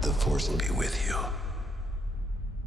The Force will be with you.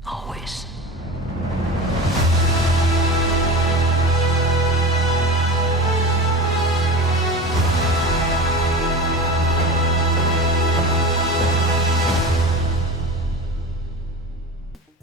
Always.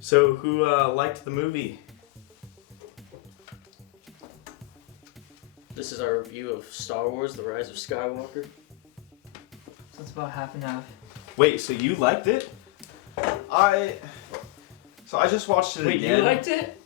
So, who liked the movie? This is our review of Star Wars: The Rise of Skywalker. So it's about half and half. Wait, so you liked it? I just watched it Wait, again. you liked it?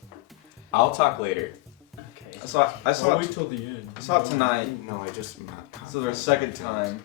I'll talk later. Okay. I saw Wait till the end. I saw it tonight. No, I just... So the second time.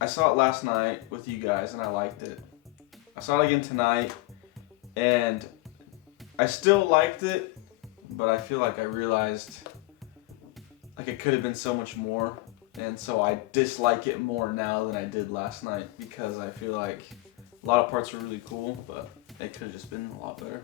I saw it last night with you guys and I liked it. I saw it again tonight and I still liked it, but I feel like I realized like it could have been so much more, and so I dislike it more now than I did last night because I feel like a lot of parts were really cool, but it could have just been a lot better.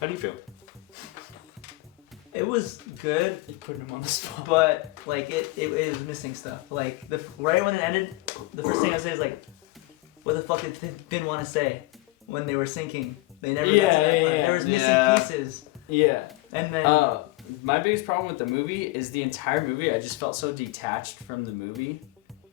How do you feel? It was good, You're putting him on the spot. but like it was missing stuff. Like right when it ended, the first thing I say is like, what the fuck did Finn want to say when they were sinking? They never got to that part. There was missing pieces. Yeah. And then My biggest problem with the movie is the entire movie. I just felt so detached from the movie,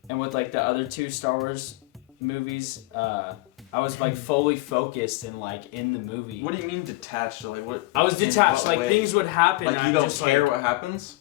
and with like the other two Star Wars movies, I was like fully focused and like in the movie. What do you mean detached? Like what? I was detached. in what Like way? things would happen. Like and you I'm don't just care like, what happens?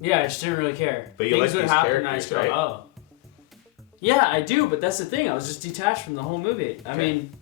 Yeah, I just didn't really care. But you things like would these happen, and I just go, characters, right? oh. Yeah, I do, but that's the thing. I was just detached from the whole movie. I mean,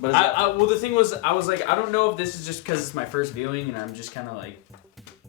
But is that, well, the thing was, I was like, I don't know if this is just because it's my first viewing, and I'm just kind of like,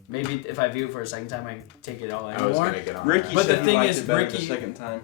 maybe if I view it for a second time, I take it all in I was more. going to get on Ricky that. But said the he thing liked is, it better Ricky- the second time.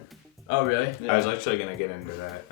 Oh, really? Yeah. I was actually going to get into that.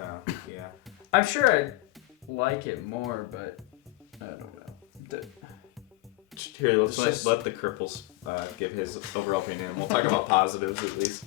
Yeah. I'm sure I'd like it more, but I don't know. Here, let's It's just- let the cripples give his overall opinion. We'll talk about positives at least.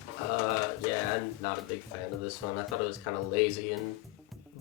Yeah, I'm not a big fan of this one. I thought it was kind of lazy and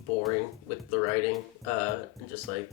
boring with the writing, and just like,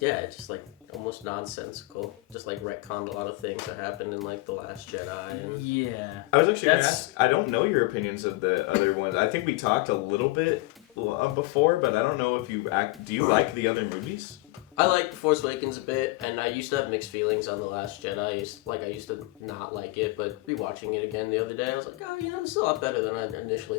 yeah, just like almost nonsensical. Just like retconned a lot of things that happened in like The Last Jedi. And yeah. I was actually going to That's- ask, I don't know your opinions of the other ones. I think we talked a little bit before, but I don't know if you do you like the other movies? I like The Force Awakens a bit, and I used to have mixed feelings on The Last Jedi. I used to not like it, but rewatching it again the other day, I was like, oh, you know, it's a lot better than I initially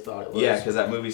thought it was. Yeah, because that movie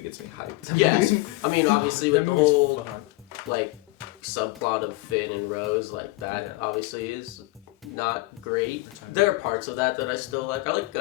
gets me hyped. Yes, I mean, obviously with That the movie's whole fun. like subplot of Finn and Rose, like that Yeah. obviously is not great. There are parts of that I still like. I like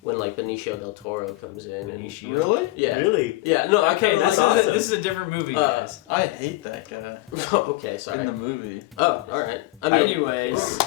when like Benicio del Toro comes in and Really? yeah, Really? yeah. No, I Okay, kinda that's like awesome. that. this is a different movie, guys. I hate that guy Okay, sorry. in the movie. Oh, all right. I mean, Anyways,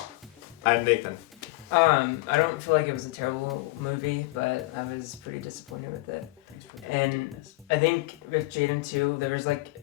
I'm Nathan. I don't feel like it was a terrible movie, but I was pretty disappointed with it. And I think with Jaden too, there was like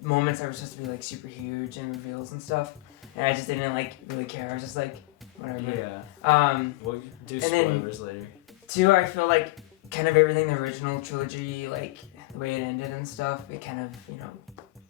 moments that were supposed to be like super huge and reveals and stuff, and I just didn't like really care. I was just like, whatever. yeah. we'll do and then- spoilers later. Two, I feel like kind of everything the original trilogy, like the way it ended and stuff, it kind of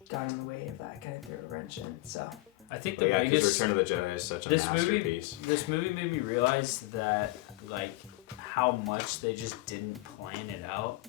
got in the way of that, kind of threw a wrench in. So I think But the yeah, because biggest Return of the Jedi is such a this movie masterpiece. this movie made me realize that like how much they just didn't plan it out.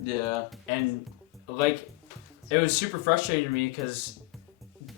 Yeah. And like it was super frustrating to me because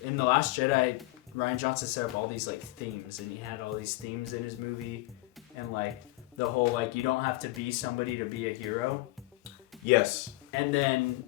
in The Last Jedi, Rian Johnson set up all these like themes, and he had all these themes in his movie, and like the whole like you don't have to be somebody to be a hero. Yes. And then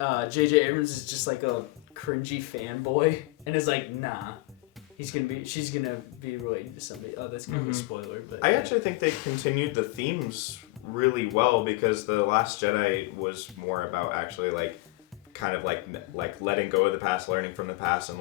J.J. Abrams is just like a cringy fanboy and is like, nah, she's gonna be related to somebody. Oh, that's kind of a spoiler, but I actually think they continued the themes really well because The Last Jedi was more about actually like kind of like letting go of the past, learning from the past, and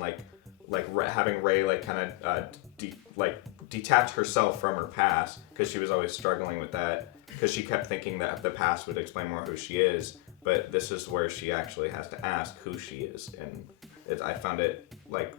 having Rey like kind of detach herself from her past because she was always struggling with that because she kept thinking that the past would explain more who she is, but this is where she actually has to ask who she is, and I found it like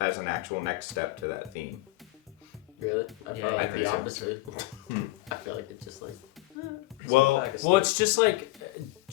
as an actual next step to that theme. really, I felt I like think the so. opposite. I feel like it just like. Well, It's Well, it's just like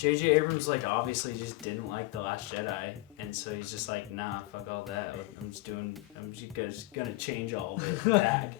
J.J. Abrams like obviously just didn't like The Last Jedi, and so he's just like, nah, fuck all that. I'm just gonna change all of it back.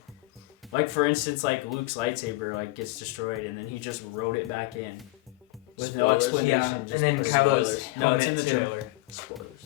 Like for instance, like Luke's lightsaber like gets destroyed, and then he just wrote it back in with no Spoilers. explanation. Yeah, just and then put it- Kylo's No, it's in helmet the too. trailer. Spoilers.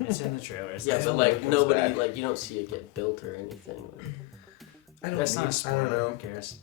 It's in the trailer. It's Yeah, not- but like comes nobody, back. like you don't see it get built or anything. That's not a I spoiler. don't know. Who cares?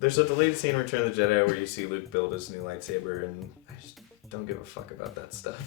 There's a deleted scene in Return of the Jedi where you see Luke build his new lightsaber, and I just don't give a fuck about that stuff.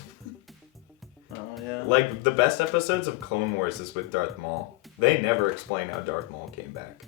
Oh yeah. Like, the best episodes of Clone Wars is with Darth Maul. They never explain how Darth Maul came back.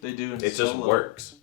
They do in It just Solo. works.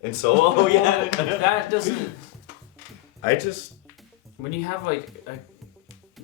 In Solo, oh yeah. That doesn't. I just... When you have like a,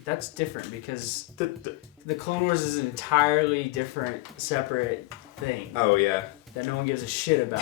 that's different because The, the Clone Wars is an entirely different, separate thing oh yeah. that no one gives a shit about.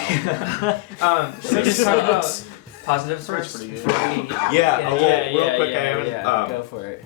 Should we just talk about positives That's first? pretty good. before we Yeah, get a into little- it? real quick, I haven't, go for it.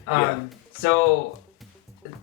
So,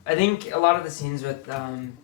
I think a lot of the scenes with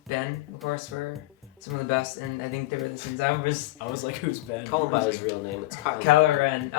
Ben, of course, were some of the best, and I think they were the scenes I was I was like, who's Ben? Call him by his real name. It's Kylo. Kylo Ren.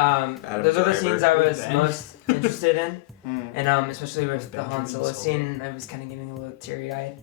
Those are the Driver. scenes I was Ben. most interested in, Mm. and especially with the Ben Han from Solo Solo. scene, I was kind of getting a little teary-eyed,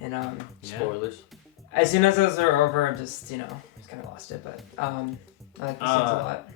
and Yeah. Spoilers. as soon as those were over, I just just kind of lost it. But I like the scenes a lot.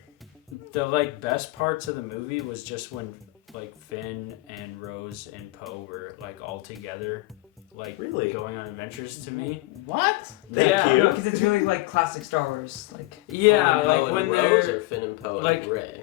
The like best parts of the movie was just when like Finn and Rose and Poe were like all together, like Really? going on adventures. To me, What? Thank yeah, you. Because it's really like classic Star Wars, like yeah, Poe like and when Rose they're or Finn and Poe like- and Rey.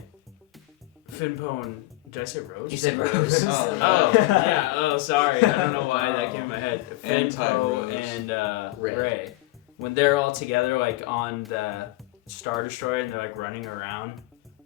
Finn, Poe, and did I say Rose? you said Rose. Oh. Oh yeah. Oh, sorry. I don't know why that came in my head. Finn, Poe, Anti-Rose. and Rey. Rey. When they're all together, like on the Star Destroyer, and they're like running around,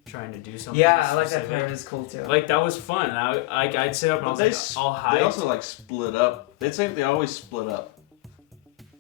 trying to do something. Yeah, I like that specific. part. It was cool too. Like that was fun. I'd sit up and I But was like all hyped. They also like split up. They say they always split up.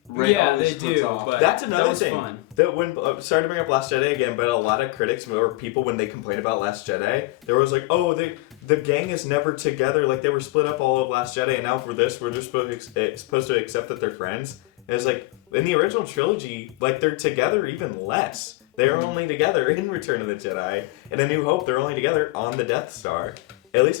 Rey yeah, always they splits do. off. But That's another that was thing. fun. That when sorry to bring up Last Jedi again, but a lot of critics or people when they complain about Last Jedi, they were always like, "Oh, the gang is never together. Like they were split up all of Last Jedi, and now for this, we're just supposed to accept that they're friends." And it's like in the original trilogy, like they're together even less. They are only together in Return of the Jedi, and A New Hope. They're only together on the Death Star. At least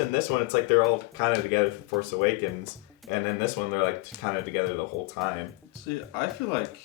in this one, it's like they're all kind of together for Force Awakens, and in this one, they're like kind of together the whole time. See, I feel like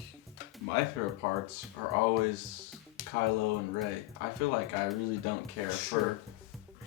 my favorite parts are always Kylo and Rey. I feel like I really don't care for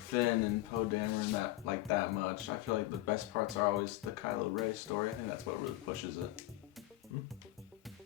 Finn and Poe Dameron that much. I feel like the best parts are always the Kylo Rey story. I think that's what really pushes it.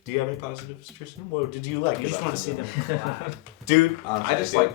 Do you have any positives, Tristan? What did you like? You just about want to the see film? them clap. Dude, I just do. like.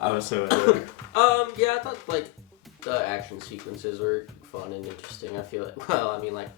I was so into it. Yeah, I thought like the action sequences were fun and interesting. I feel like, well, I mean, like,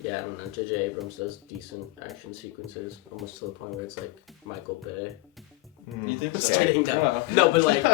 yeah, I don't know. J.J. Abrams does decent action sequences, almost to the point where it's like Michael Bay. You think Just so? kidding, no. Wow. No, but like,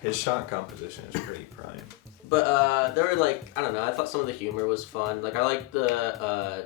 His shot composition is pretty prime. but there were like, I don't know. I thought some of the humor was fun. Like, I liked the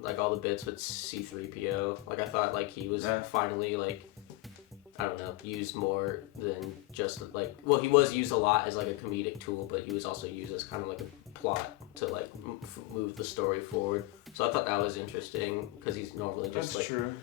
like all the bits with C-3PO. Like, I thought like he was finally like, I don't know, used more than just like, well, he was used a lot as like a comedic tool, but he was also used as kind of like a plot to like move the story forward. So I thought that was interesting because he's normally just That's like, true.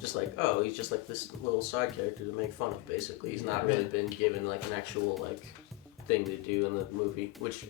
just like, oh, he's just like this little side character to make fun of. Basically, he's not really been given like an actual like thing to do in the movie, which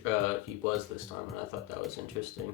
he was this time, and I thought that was interesting.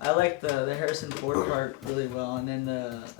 I liked the Harrison Ford part really well, and then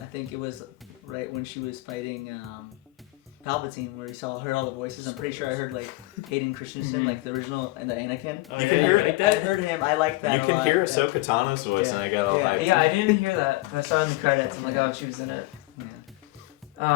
I think it was right when she was fighting Palpatine, where you heard all the voices. I'm pretty sure I heard like Hayden Christensen, like the original, and the Anakin. Oh, You yeah, can you hear like I that? heard him. I liked that. You a can lot. hear Yeah. Ahsoka Tano's voice, Yeah. and I get all Yeah. hyped. Yeah, I didn't hear that. I saw it in the credits. I'm like, oh, she was in it. Yeah.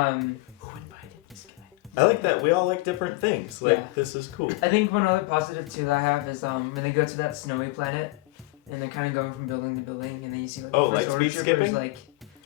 Um, Who invited this guy? I like that we all like different things. Like, Yeah. this is cool. I think one other positive too that I have is when they go to that snowy planet, and they're kind of going from building to building, and then you see like Oh, the first like order speed troopers, skipping? like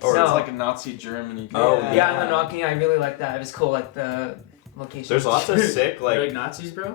Or No. it's like a Nazi Germany. Oh, Yeah. yeah, and the knocking. I really like that. It was cool, like the location. There's lots of sick, Like, like, Nazis, bro?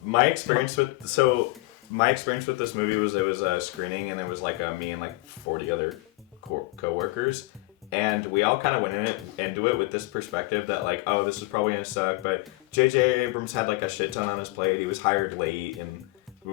my experience with this movie was it was a screening, and it was like me and like 40 other co-workers, and we all kind of went into it with this perspective that like, oh, this is probably gonna suck, but J.J. Abrams had like a shit ton on his plate. He was hired late, and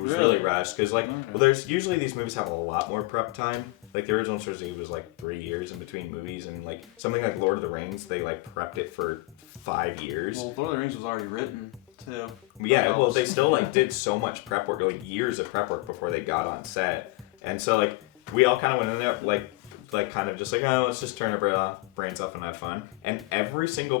was Really? really rushed because like, Okay. well, there's usually these movies have a lot more prep time. Like the original trilogy was like 3 years in between movies, and like something like Lord of the Rings, they like prepped it for 5 years. Well, Lord of the Rings was already written too. Yeah, That well, they helps. still like did so much prep work, like years of prep work before they got on set, and so like we all kind of went in there like kind of just like, oh, let's just turn our brains off and have fun, and every single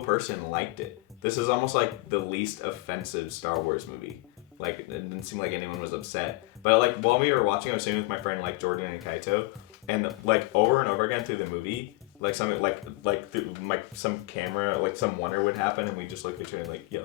person liked it. This is almost like the least offensive Star Wars movie. Like it didn't seem like anyone was upset, but like while we were watching, I was sitting with my friend like Jordan and Kaito, and like over and over again through the movie, like something like through like some camera, like some wonder would happen, and we just looked at each other like, yo,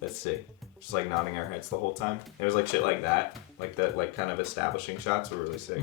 that's sick. Just like nodding our heads the whole time. It was like shit like that, like the like kind of establishing shots were really sick.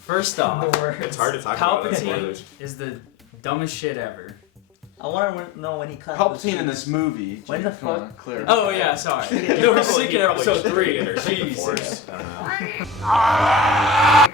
First off, The worst. It's hard to talk about that Palpatine spoilers. is the dumbest shit ever. I want to know when he clapped. Palpatine in this movie. When the Jake, come fuck- on, clear. Oh yeah, sorry. No, we're sick in episode 3. Jesus. I don't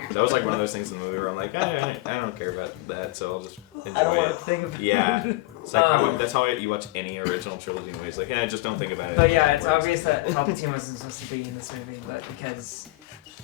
know. That was like one of those things in the movie where I'm like, I don't care about that, so I'll just enjoy I don't want it. to think about Yeah, it. it's like that's how you watch any original trilogy movies. Like, just don't think about it. But yeah, it's Works. obvious that Palpatine wasn't supposed to be in this movie, but because,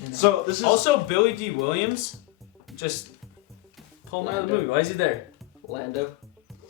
you know. So this is Also, Billy D. Williams, just pull him out of the movie. Why is he there? Lando.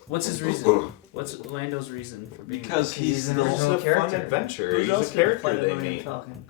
What's his reason? What's Lando's reason for being because he's an the It's original a fun character. adventure. Who's He's else a gonna character fly the they Millennium made. Falcon?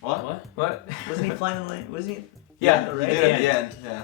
what? What? What? Wasn't he flying the lane? Was he? Yeah, Lando, He right? did at the end. Yeah.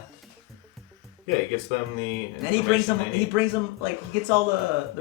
Yeah, he gets them the. And he brings them. information they He need. brings them like he gets all the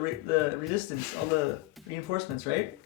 resistance, all the reinforcements, right?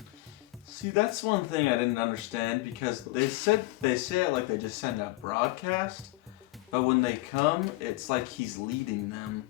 See, that's one thing I didn't understand because they say it like they just send a broadcast, but when they come, it's like he's leading them,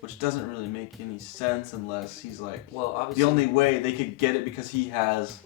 which doesn't really make any sense unless he's like Well, obviously. the only way they could get it because he has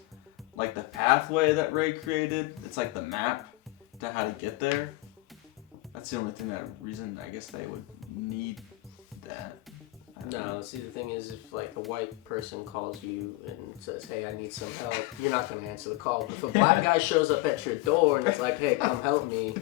like the pathway that Ray created. It's like the map to how to get there. That's the only reason I guess they would need that. I don't know. No, see, the thing is, if like a white person calls you and says, "Hey, I need some help," you're not gonna answer the call. But if a black guy shows up at your door and it's like, "Hey, come help me,"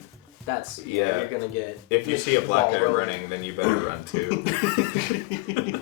that's Yeah. you're gonna get. If you see a black guy ball rolling. running, then you better run too.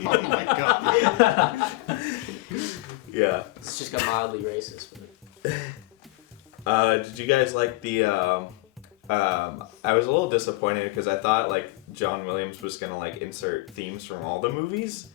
Oh my god. Yeah. It's just got mildly racist. But Did you guys like the? I was a little disappointed because I thought like John Williams was gonna like insert themes from all the movies.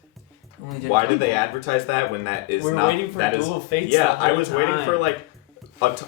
Only did Why a did they couple. advertise that when that is We're not? waiting for that is- Duel of Fates. Yeah, the whole I was waiting time. for like.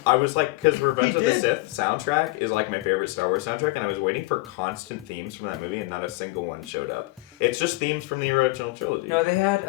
I was like, because Revenge He of the did. Sith soundtrack is like my favorite Star Wars soundtrack, and I was waiting for constant themes from that movie, and not a single one showed up. It's just themes from the original trilogy. No, they had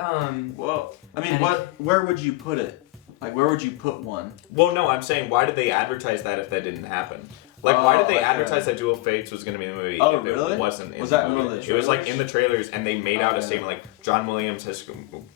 Well, I mean, And- where would you put it? Like, where would you put one? Well, no, I'm saying why did they advertise that if that didn't happen? Like, why did they like advertise that Duel of Fates was going to be in the movie Oh, if really? it wasn't in Was the that in movie? one of the It was like trailers? in the trailers, and they made Oh, out a yeah. statement like, John Williams has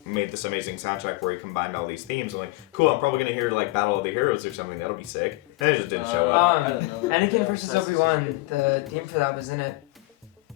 made this amazing soundtrack where he combined all these themes. I'm like, cool, I'm probably going to hear like Battle of the Heroes or something. That'll be sick. And it just didn't show up. I don't know. Anakin versus That's- Obi-Wan. The theme for that was in it,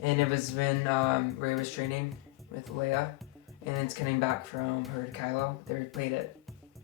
and it was when Rey was training with Leia, and it's coming back from her to Kylo. They replayed it.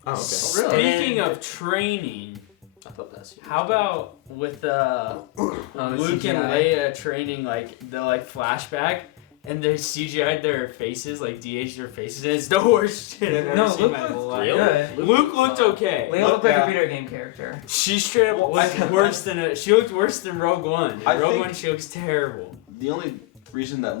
Oh, okay. Oh, really? Speaking of training, I thought that's. how about with Oh, the Luke and CGI. Leia training like the flashback and they CGI'd their faces, like DH'd their faces, and it's the worst shit I've ever No, seen in Luke my whole looked life. good. Luke looked okay. Leia looked like yeah. a video game character. She straight up looked worse than she looked worse than Rogue One. In I Rogue think- One, she looks terrible. The only reason that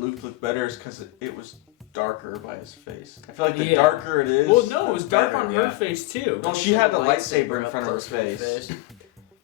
Luke looked better is because it was darker by his face. I feel like the Yeah. darker it is. Well, no, it was the dark better, on yeah. her face too. Well, she had the lightsaber in front of her close to her face.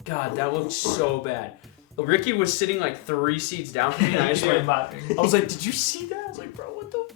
God, that looked so bad. Ricky was sitting like 3 seats down from me, and I just went. Bother. I was like, "Did you see that?" I was like, "Bro, what the?"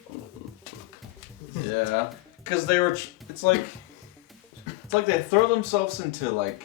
Yeah, because they were. It's like they throw themselves into like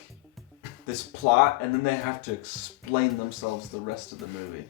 this plot, and then they have to explain themselves the rest of the movie.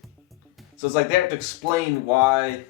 So it's like they have to explain why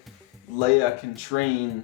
Leia can train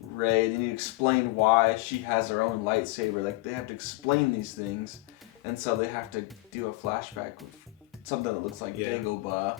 Rey. They need to explain why she has her own lightsaber. Like they have to explain these things, and so they have to do a flashback with something that looks like Yeah. Dagobah,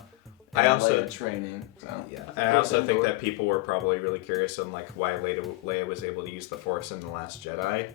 I also Leia training. So. Yeah, I also think that people were probably really curious on like why Leia was able to use the Force in The Last Jedi,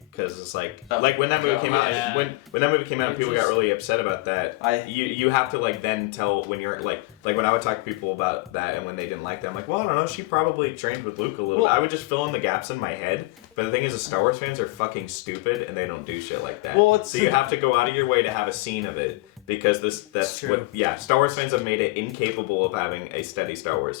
because it's like when that movie came out, when that movie came out, people got really upset about that. You have to like then tell when you're like when I would talk to people about that and when they didn't like that, I'm like, well, I don't know, she probably trained with Luke a little. I would just fill in the gaps in my head. But the thing is, the Star Wars fans are fucking stupid and they don't do shit like that. Well, so you have to go out of your way to have a scene of it. Because that's what, Star Wars fans have made it incapable of having a steady Star Wars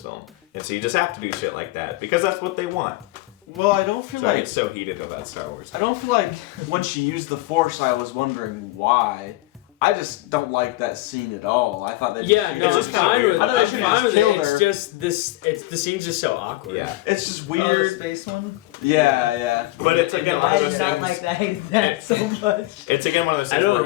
film. And so you just have to do shit like that, because that's what they want. Well, I don't feel I like... get so heated about Star Wars. I don't feel like when she used the Force, I was wondering why. I just don't like that scene at all. I thought that... Yeah, no, I'm fine with it. I'm fine with it. killed It's her. just, the scene's just so awkward. Yeah. It's just Oh, the weird. space one? Yeah. But it's again one I of those did not things... like that. I hated that so much. It's again one of those things I don't where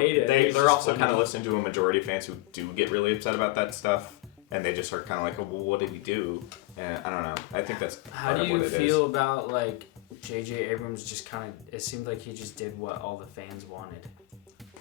hate it. It's they're just also funny. kind of listening to a majority of fans who do get really upset about that stuff. And they just are kind of like, oh, well, what did he do? And I don't know. I think that's How part do of what you it feel is. about, like, J.J. Abrams just kind of... It seemed like he just did what all the fans wanted.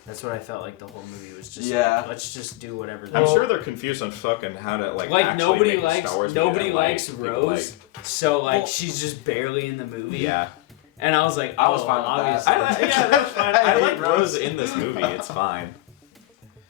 That's what I felt like the whole movie was just like, let's just do whatever they I'm want. sure they're confused on fucking how to, like actually nobody make likes Star Wars movie nobody that, likes people Rose, so like Well- she's just barely in the movie. Yeah. And I was like, I was fine with obviously. that. That's fine. I hate like Rose. Rose in this movie. It's fine.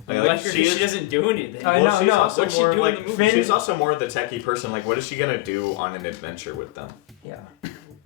Like her 'cause she doesn't do anything. I know, she's no. also What's she more doing like in the movie? she's also more the techie person. Like, what is she gonna do on an adventure with them? Yeah.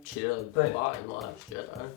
She did a But- lot in Last Jedi.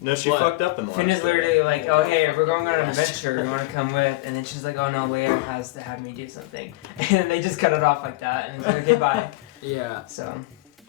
No, she What? fucked up in the Finn last is Jedi. literally like, oh hey, we're going on an adventure. You want to come with? And then she's like, oh no, Leia has to have me do something. And they just cut it off like that. And it's like, okay, bye. Yeah. So.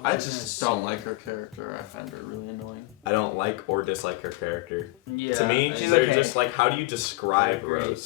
I just don't like her character. I find her really annoying. I don't like or dislike her character. Yeah. To me, She's they're okay. just like, how do you describe I agree. Rose?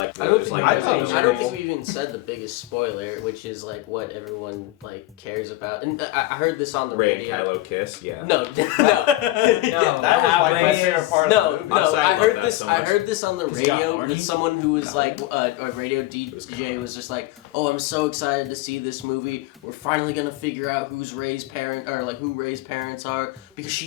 Like, I don't Rose, think, like, I don't think we even said the biggest spoiler, which is like what everyone like cares about. And I heard this on the Ray and radio. Kylo kiss. Yeah. No, no. No, that was like my Leia favorite is- part No, of the movie. no, Honestly, I I love heard that this. so I much. heard this on the He's got radio horny. with someone who was like a radio DJ was just like, "Oh, I'm so excited to see this movie. We're finally gonna figure out who's Ray's parent or like who Ray's parents are because she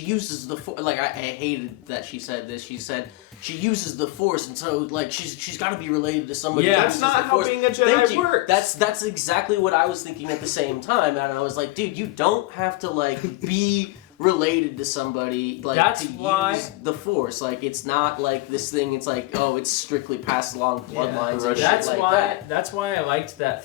uses the like I hated that she said this. She said she uses the Force, and so like she's got to be related to somebody. Yeah, who That's uses not the how Force. being a Thank Jedi you. works. That's exactly what I was thinking at the same time, and I was like, dude, you don't have to like be related to somebody like That's to why- use the Force. Like it's not like this thing. It's like it's strictly passed along bloodlines and shit That's like why. that. That's why I liked that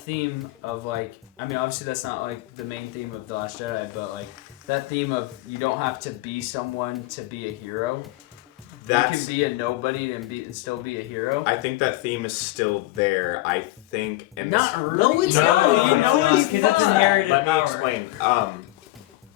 theme of like. I mean, obviously that's not like the main theme of The Last Jedi, but like that theme of you don't have to be someone to be a hero. You can be a nobody and still be a hero. I think that theme is still there. I think, and Not really. No, it's No, not. no, You know no, it's because that's not. inherited let me power. explain.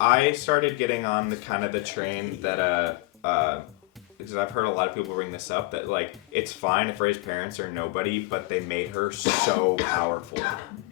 I started getting on the kind of the train that because I've heard a lot of people bring this up that like it's fine if Rey's parents are nobody, but they made her so powerful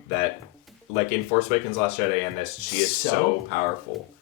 that like in Force Awakens, Last Jedi, and this she is so powerful.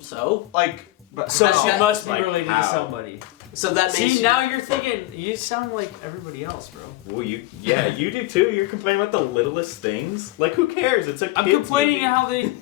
So Like, but So How? she must be Like, related how? to somebody. that makes See, now you're thinking. You sound like everybody else, bro. Well, you do too. You're complaining about the littlest things. Like, who cares? It's a I'm kid's complaining movie. how they.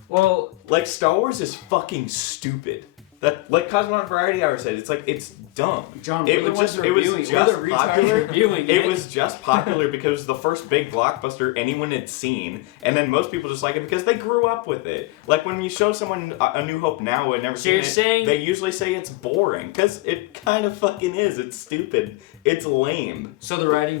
Well, Like, Star Wars is fucking stupid. That, like Cosmonaut Variety Hour said, it's like, it's dumb. John, It we're the was ones just- it was reviewing. just We're the retards popular. reviewing It was just popular because it was the first big blockbuster anyone had seen, and then most people just like it because they grew up with it. Like, when you show someone A New Hope now who had never So seen you're it, saying- they usually say it's boring, because it kind of fucking is. It's stupid. It's lame. So the writing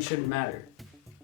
shouldn't matter.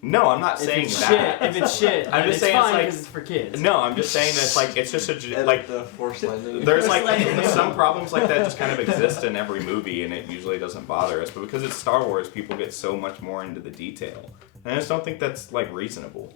No, I'm not If saying it's that. shit, if it's shit, I'm then just it's saying it's fine like- because it's for kids. No, I'm just saying that it's like, it's just a, like like, the Force landing. there's like Like- some problems like that just kind of exist in every movie, and it usually doesn't bother us. But because it's Star Wars, people get so much more into the detail, and I just don't think that's like reasonable.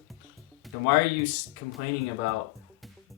Then why are you complaining about?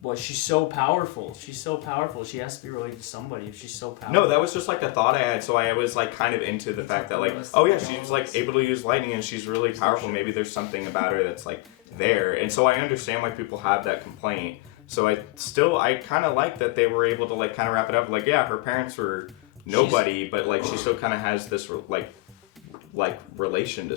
Well, she's so powerful. She's so powerful. She has to be related to somebody if she's so powerful. No, that was just like a thought I had, so I was like kind of into the fact that like, oh yeah, she's like able to use lightning and she's really powerful. Maybe there's something about her that's like there, and so I understand why people have that complaint. So I kind of like that they were able to like kind of wrap it up. Like, yeah, her parents were nobody, but like she still kind of has this like relation to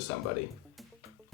somebody.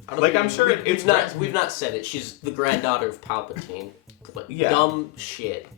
I don't Like, think I'm sure it's we've not said it. She's the granddaughter of Palpatine. Like, Yeah. dumb shit.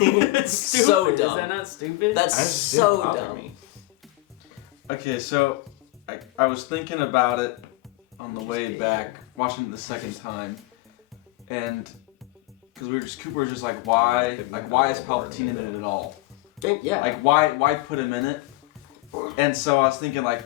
It's stupid. So Is dumb. that not stupid? That's I just so didn't bother dumb. me. Okay, so I was thinking about it on the way back watching it the second time, and because Cooper was just like, why is Palpatine in it at all? Yeah. Like, why put him in it? And so I was thinking, like,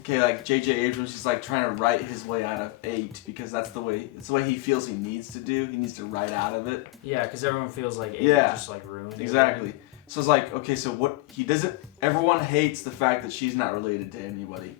okay, like J.J. Abrams, he's like trying to write his way out of 8 because it's the way he feels he needs to do. He needs to write out of it. Yeah, because everyone feels like 8 just like ruined. Exactly. So it's like, okay, so what he doesn't. Everyone hates the fact that she's not related to anybody.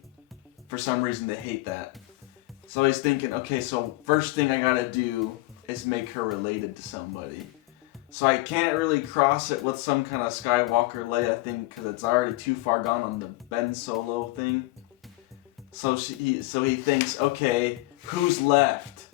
For some reason, they hate that. So he's thinking, okay, so first thing I gotta do is make her related to somebody. So I can't really cross it with some kind of Skywalker Leia thing because it's already too far gone on the Ben Solo thing. So he thinks, okay, who's left?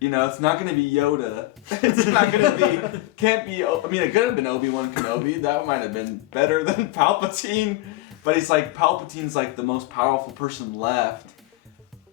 You know, it's not gonna be Yoda. It's not gonna be. Can't be. I mean, it could have been Obi-Wan Kenobi. That might have been better than Palpatine. But he's like, Palpatine's like the most powerful person left.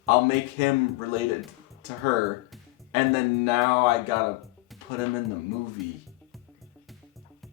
I'll make him related to her, and then now I gotta put him in the movie.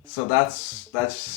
So that's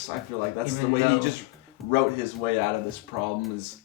I feel like that's Even the way though- he just wrote his way out of this problem is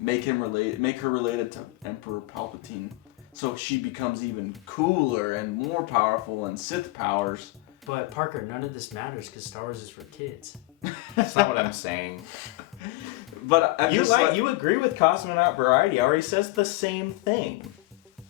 make her related to Emperor Palpatine, so she becomes even cooler and more powerful and Sith powers. But Parker, none of this matters because Star Wars is for kids. That's not what I'm saying. But I'm just like, you agree with Cosmonaut Variety already says the same thing.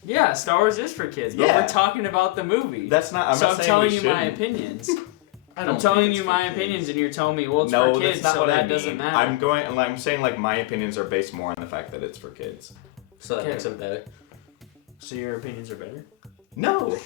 Yeah, Star Wars is for kids, but Yeah. we're talking about the movie. That's not. I'm so not I'm saying telling we you my shouldn't. opinions. I don't I'm telling think you it's my for kids. opinions, and you're telling me, well, it's No, for that's kids, not so what I that mean. doesn't matter. I'm saying like my opinions are based more on the fact that it's for kids. So that Okay. makes him better. So your opinions are better? No.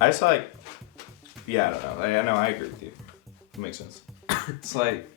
I just like, yeah, I don't know. I know I agree with you. It makes sense. It's like,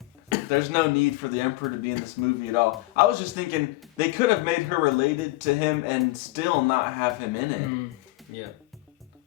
there's no need for the Emperor to be in this movie at all. I was just thinking they could have made her related to him and still not have him in it. Yeah.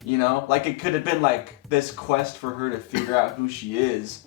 You know, like it could have been like this quest for her to figure out who she is,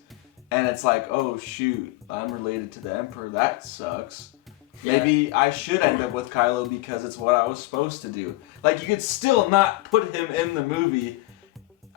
and it's like, oh shoot, I'm related to the Emperor. That sucks. Yeah. Maybe I should end up with Kylo because it's what I was supposed to do. Like you could still not put him in the movie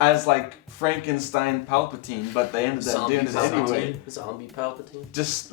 as like Frankenstein Palpatine, but they ended up doing it anyway. Zombie Palpatine. Just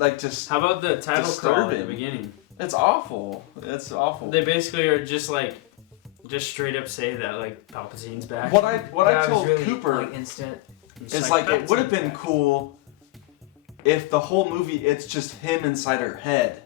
How about the title card at the Disturbing. beginning? it's awful. It's awful. They basically are just straight up say that like Palpatine's back. What I That was told really, Cooper like, instant. is like it would have been cool if the whole movie it's just him inside her head,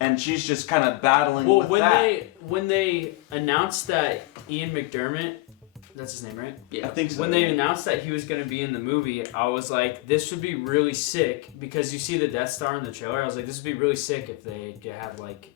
and she's just kind of battling Well, with when that. when they announced that Ian McDermott, that's his name, right? I Yeah. think so. When they announced that he was going to be in the movie, I was like, this would be really sick because you see the Death Star in the trailer. I was like, this would be really sick if they had like,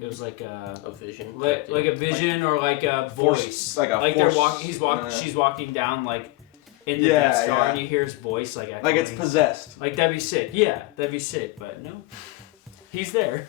it was like a vision. like a vision or like a Force- voice. like a they're force- walking. She's walking down like in the Death Star, and you hear his voice like echoing. like it's possessed. Like that'd be sick. Yeah, that'd be sick. But no, he's there,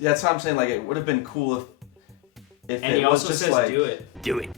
Yeah, that's what I'm saying. Like it would have been cool if and it he was also just says, like "Do it." Do it.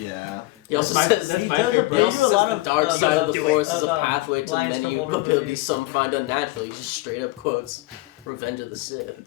yeah. He also That's my- says that's He my does favorite. They also do a says lot the of dark side of the do Force it. is a pathway to lines many from older abilities movies. some find unnatural. He just straight up quotes Revenge of the Sith.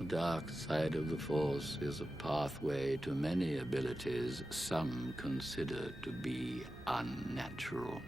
The dark side of the Force is a pathway to many abilities some consider to be unnatural.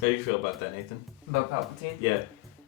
How do you feel about that, Nathan? About Palpatine. Yeah.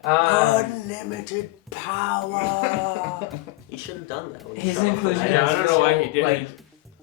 Unlimited power. He should have done that. When he His shot off the inclusion. I know, I is don't know why he so, didn't. Like,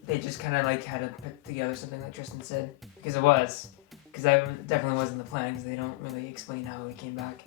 they just kind of like had to put together something like Tristan said because it was because that definitely wasn't the plan because they don't really explain how he came back.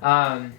That's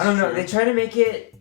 I don't know. true. They try to make it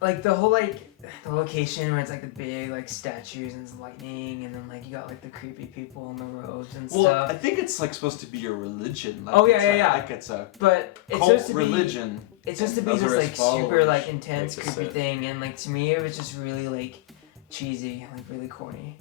like the whole like the location where it's like the big like statues and it's lightning and then like you got like the creepy people in the robes and Well, I stuff. think it's like supposed to be a religion. Like Oh, yeah, it's yeah, yeah. Like it's a But it's cult supposed to be religion. it's supposed to be Those this are his like super followers, like intense like the creepy Sith. thing and like to me it was just really like cheesy like really corny.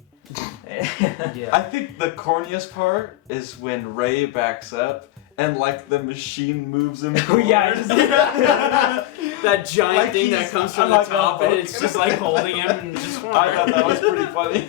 Yeah. I think the corniest part is when Ray backs up and like the machine moves him. Oh, yeah, forward. That giant Like thing that he's- comes from like the a top and book. it's just like holding him and just I thought that was pretty funny.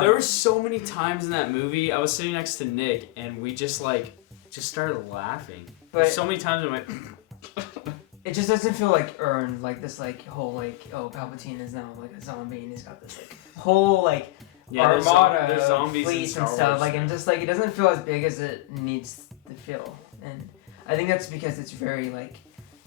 There were so many times in that movie I was sitting next to Nick and we just started laughing. But So many times I went, it just doesn't feel like earned like this like whole like oh Palpatine is now like a zombie and he's got this like whole like there's armada there's of zombies in fleets Star and stuff Wars. like and just like it doesn't feel as big as it needs to feel and I think that's because it's very like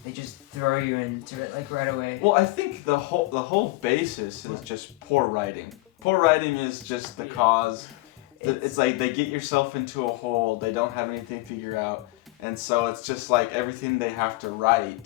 they just throw you into it like right away. Well, I think the whole basis is just poor writing. Poor writing is just the cause. It's like they get yourself into a hole. They don't have anything figured out, and so it's just like everything they have to write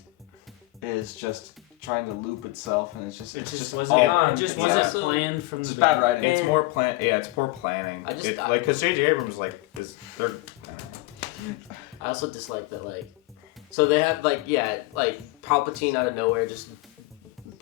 is just trying to loop itself, and it's just wasn't Yeah. planned from the It's bad writing. It's more it's poor planning. I just- like because J.J. Abrams they're. I don't know. I also dislike that like, so they have like Palpatine out of nowhere just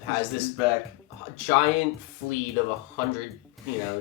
has this back giant fleet of 100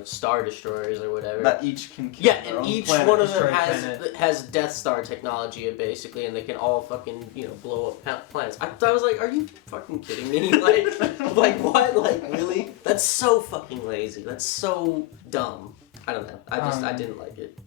Star Destroyers or whatever. that each can kill Yeah, their and own each planet. one of them Destroy has Death Star technology basically, and they can all fucking blow up planets. I was like, are you fucking kidding me? Like what? Like really? That's so fucking lazy. That's so dumb. I don't know. I didn't like it.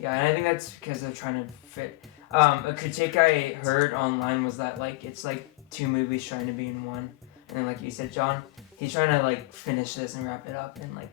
Yeah, and I think that's because they're trying to fit. A critique I heard online was that like it's like 2 movies trying to be in one, and then, like you said, John, he's trying to like finish this and wrap it up, and like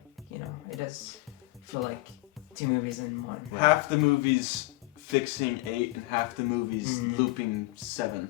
it does feel like 2 movies in one. Half the movies fixing 8 and half the movies looping 7.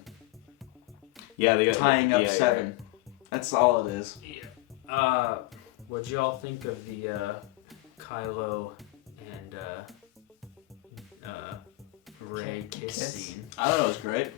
Yeah, they got Tying up yeah, 7. right. That's all it is. What'd you all think of the Kylo and Rey kiss scene? I thought it was great.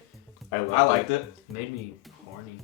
I liked it. Made me horny.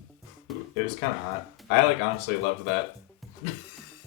It was kind of hot. I honestly loved that.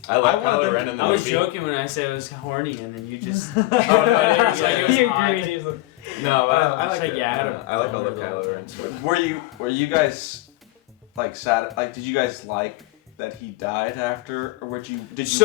I like Kylo Ren in the I was movie. joking when I said it was horny, and then you just. Oh, no, it was like, it was He hot. agreed. He was like, No, I it's like like, it. yeah, I had I, a don't know. I like all the boner the Kylo whole Ren time. stuff. Were you guys like sad? Like, did you guys like that he died after, or did you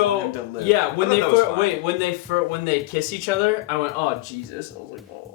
want him to live? Yeah, when I they thought that was fine. when they kiss each other, I went, oh Jesus! I was like, oh.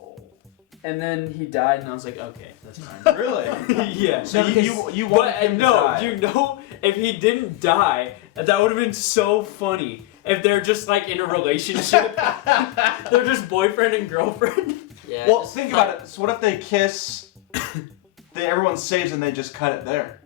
And then he died, and I was like, okay, that's fine. Really? Yeah. So No, you wanted him to no, die. if he didn't die, that would have been so funny. If they're just like in a relationship, they're just boyfriend and girlfriend. Yeah. Well, just think like- about it. So what if they kiss? Everyone saves and they just cut it there.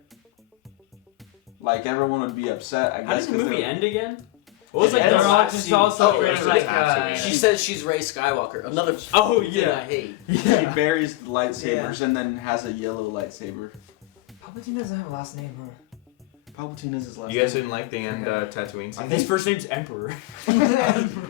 Like everyone would be upset. I How guess. did the 'cause movie they- end again? What was It like the ends- they're all last just scene? all Oh, celebrating it's like like She says she's Rey Skywalker. Another Oh, thing yeah. I hate. She buries the lightsabers and then has a yellow lightsaber. Palpatine doesn't have a last name, huh? Palpatine is his last You guys name. didn't like the end Tatooine scene? His first name's Emperor.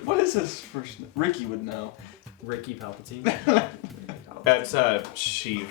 What is his first name? Ricky would know. Ricky Palpatine. That's Sheev.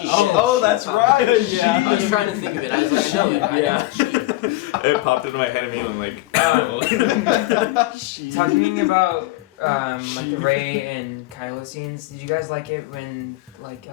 Oh, that's right. Yeah. I was trying to think of it. I was like, I know it. I know Yeah. it. It popped into my head immediately. Like, Talking about like the Rey and Kylo scenes, did you guys like it when like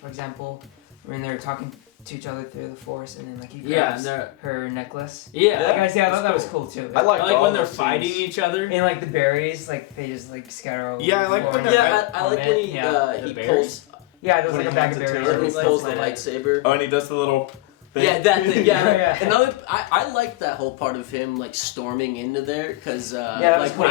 for example when they're talking to each other through the Force and then like he Yeah, grabs and they're her necklace? yeah. Like I say, I thought That's that was cool. cool too. I like all when they're those fighting scenes. each other. And like the berries, like they just like scatter over. Yeah, I the like floor when and, they're- Yeah, I like when he The he bears? pulls yeah, there's when like a he bag of hands it to berries. her. when he and pulls the stuff like lightsaber. oh, and he does the little thing. Yeah, that thing. Yeah. Yeah. Another, I like that whole part of him like storming into there because that was like cool. when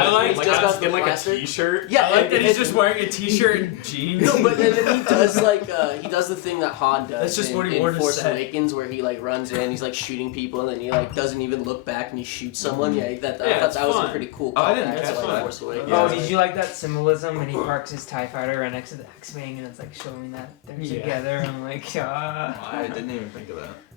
I he like just got the in like a blaster. t-shirt. Yeah, I like and- that he's and- just wearing a t-shirt and jeans. No, but then he does like he does the thing that Han does. That's just in, what he in wore to Force set. Awakens, where he like runs in, he's like shooting people, and then he like doesn't even look back and he shoots someone. Yeah, I Yeah, thought it's that was a fun. pretty cool. Oh, I didn't callback catch to, like, that. Force Awakens. Oh, did you like that symbolism when he parks his TIE fighter right next to the X-Wing and it's like showing that they're Yeah. together? I'm like, I didn't even think of that.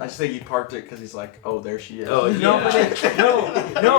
I just think he parked it because he's like, oh, there she is. Oh, No, but they, no,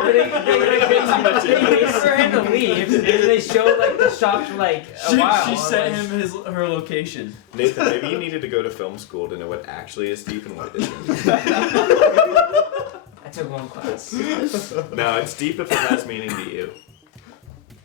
but they wait for him to leave, and they showed like the shot for like a while. She sent like, him her location. Nathan, maybe you needed to go to film school to know what actually is deep and what isn't. I took one class. No, it's deep if it has meaning to you.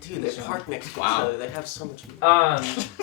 Dude, they park next to each Wow. other. They have so much.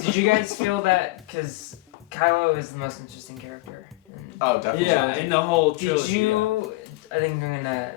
Did you guys feel that? Because Kylo is the most interesting character. And Oh, definitely. Yeah, in the whole did trilogy. you? I think I'm gonna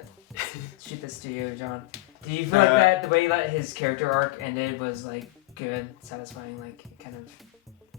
shoot this to you, John. Do you feel like that the way that his character arc ended was like good, satisfying, like kind of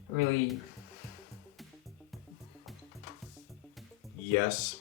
really? Yes.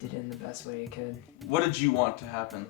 Did it in the best way it could. What did you want to happen?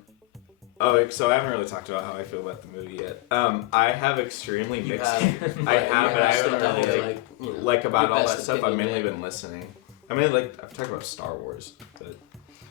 Oh, so I haven't really talked about how I feel about the movie yet. I have extremely You mixed. have, I have, but I haven't still have, really like, you know, like about your all best that stuff. I've opinion mainly there. been listening. I mean, like I've talked about Star Wars, but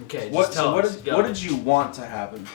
Okay, just What tell us. Go. what did you want to happen?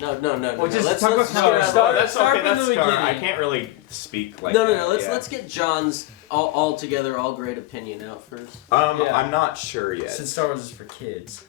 No. Well, just Let's talk about get Star- out of Star- the way. That's start okay. from That's the Star. beginning. I can't really speak like No. that. Let's get John's all together, all great opinion out first. Yeah. I'm not sure yet. Since Star Wars is for kids.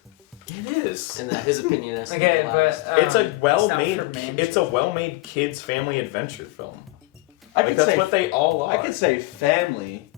It is. And that his opinion has to Okay, be last. but It's a not well-made. for man It's a well-made kids family adventure film. I Like could that's say what they all are. I could say family,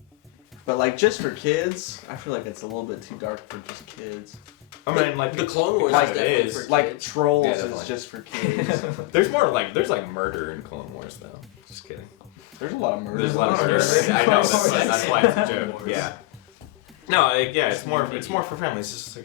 but like just for kids, I feel like it's a little bit too dark for just kids. I mean, like the Clone Wars like is it definitely is. for Like kids. Trolls Yeah, is definitely. just for kids. There's more like there's like murder in Clone Wars though. Just kidding. There's a lot of murder. There's a lot of Clone murder. Wars. I know that's why it's a Clone joke. Wars. Yeah. No, yeah, it's more for families.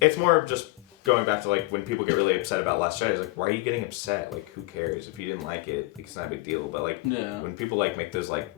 It's more of just going back to like when people get really upset about Last Jedi. It's like, why are you getting upset? Like, who cares if you didn't like it? Like, it's not a big deal. But like Yeah. when people like make those like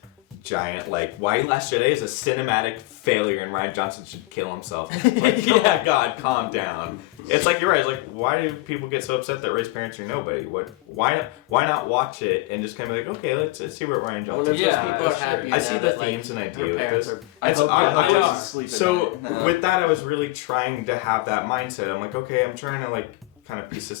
giant like why Last Jedi is a cinematic failure and Ryan Johnson should kill himself. Like, oh my God, calm down. It's like you're right. It's like why do people get so upset that Rey's parents are nobody? Why not watch it and just kind of be like, okay, let's see what Ryan I wonder Johnson. if Yeah, those people are sure. happy I now see the that, like, themes and I her do. parents are. I hope I you was- can sleep at So night. No. with that, I was really trying to have that mindset. I'm like, okay, I'm trying to like kind of piece this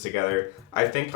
together. I think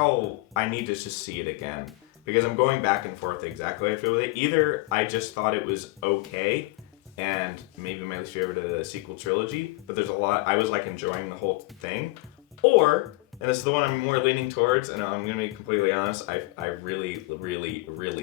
I need to just see it again because I'm going back and forth exactly how I feel with it. Either I just thought it was okay and maybe my least favorite of the sequel trilogy, but there's a lot I was like enjoying the whole thing, or and this is the one I'm more leaning towards, and I'm gonna be completely honest, I really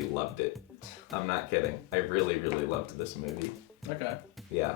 loved it. I'm not kidding. I really loved this movie. Okay. Yeah,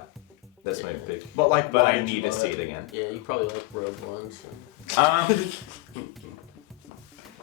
that's my big. But like, But why I did you need to love see it again. Yeah, you probably like Rogue One. So.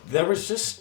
There was just.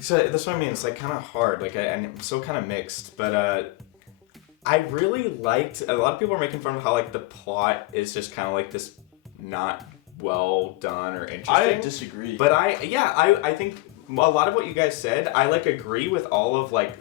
So that's what I mean. It's like kind of hard. Like I'm so kind of mixed, but I really liked. A lot of people are making fun of how like the plot is just kind of like this not well done or interesting. I disagree. But I think a lot of what you guys said, I like agree with all of like,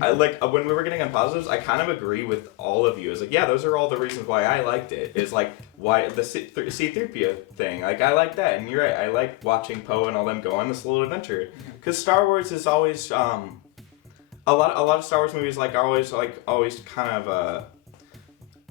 I like when we were getting on positives, I kind of agree with all of you. It's like, yeah, those are all the reasons why I liked it. Is like why the C-3PO thing. Like I like that, and you're right. I like watching Poe and all them go on this little adventure because Star Wars is always a lot of Star Wars movies like always kind of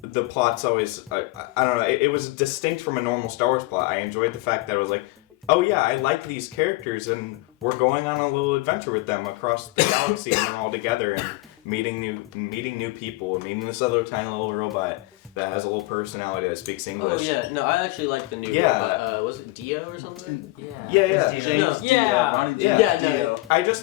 the plot's always I don't know, it was distinct from a normal Star Wars plot. I enjoyed the fact that it was like, oh yeah, I like these characters and we're going on a little adventure with them across the galaxy and they're all together and meeting new people and meeting this other tiny little robot that has a little personality that speaks English. Oh yeah, no, I actually like the new Yeah. robot. Was it Dio or something? Yeah. It's James Dino. Dio, Yeah. Ronnie Yeah. James Yeah, no. Dio. I just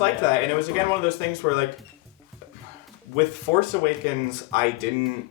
liked that, and it was again one of those things where like with Force Awakens, I didn't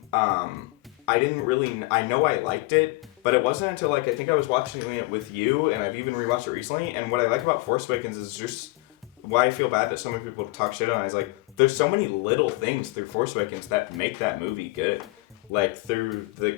really. I know I liked it, but it wasn't until like I think I was watching it with you, and I've even rewatched it recently. And what I like about Force Awakens is just why I feel bad that so many people talk shit on it. Is like there's so many little things through Force Awakens that make that movie good. Like through the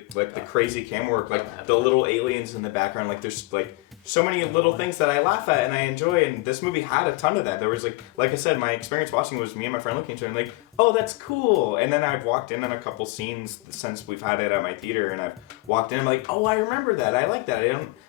crazy camera work, like the little aliens in the background. Like there's like so many little things that I laugh at and I enjoy, and this movie had a ton of that. There was like I said, my experience watching was me and my friend looking at each other and like, oh, that's cool. And then I've walked in on a couple scenes since we've had it at my theater, and I've walked in and I'm like, oh, I remember that. I like that.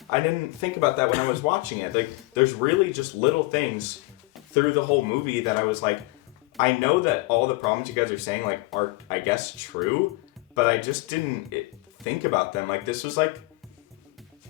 I didn't think about that when I was watching it. Like there's really just little things through the whole movie that I was like, I know that all the problems you guys are saying like are I guess true, but I just didn't think about them. Like this was like.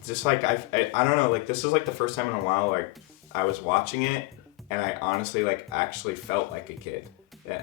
Just like I don't know, like this was like the first time in a while like I was watching it and I honestly like actually felt like a kid.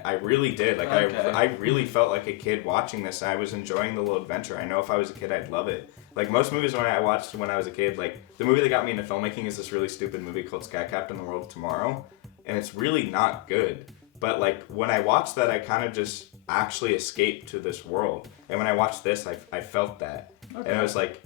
I really did. Like Okay. I really felt like a kid watching this. I was enjoying the little adventure. I know if I was a kid I'd love it. Like most movies when I watched when I was a kid, like the movie that got me into filmmaking is this really stupid movie called Sky Captain: The World of Tomorrow, and it's really not good. But like when I watched that, I kind of just actually escaped to this world. And when I watched this, I felt that. Okay. And I was like,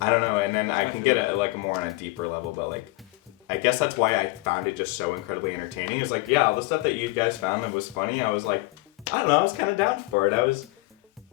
I don't know, and then I can get it like more on a deeper level, but like, I guess that's why I found it just so incredibly entertaining. It's like, yeah, all the stuff that you guys found that was funny, I was like, I don't know, I was kind of down for it.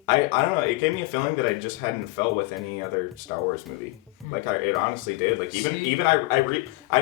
I don't know, it gave me a feeling that I just hadn't felt with any other Star Wars movie. Like, it honestly did. Like,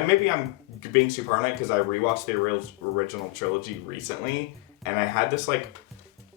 maybe I'm being super hard on it because I rewatched the original trilogy recently, and I had this like,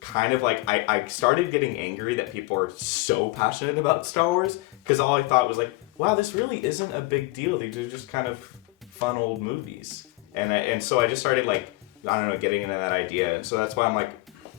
kind of like, I started getting angry that people are so passionate about Star Wars. Because all I thought was like, wow, this really isn't a big deal. These are just kind of fun old movies. And so I just started like, I don't know, getting into that idea. And so that's why I'm like,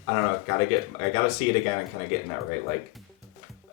I don't know, I gotta see it again and kind of getting that right. Like,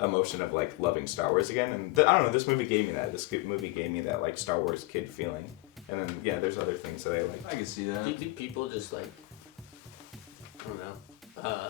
emotion of like loving Star Wars again. And I don't know, this movie gave me that. This movie gave me that like Star Wars kid feeling. And then yeah, there's other things that I like. I can see that. Do you think people just like, I don't know,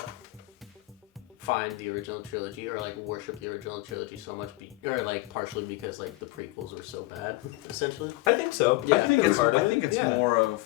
find the original trilogy or like worship the original trilogy so much, or like partially because like the prequels were so bad, essentially? I think so. Yeah, I think it's part of it. it's Yeah. more of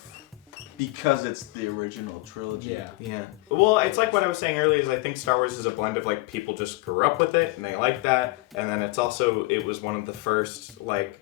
because it's the original trilogy. Yeah. Yeah. Well, it's like what I was saying earlier is I think Star Wars is a blend of like people just grew up with it and they like that, and then it's also it was one of the first like.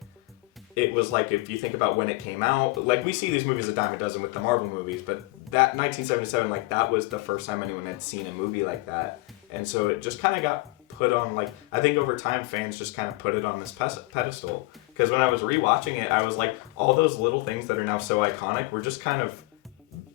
It was like, if you think about when it came out, like we see these movies a dime a dozen with the Marvel movies, but that 1977, like that was the first time anyone had seen a movie like that. And so it just kind of got put on, like, I think over time fans just kind of put it on this pedestal. Because when I was rewatching it, I was like, all those little things that are now so iconic were just kind of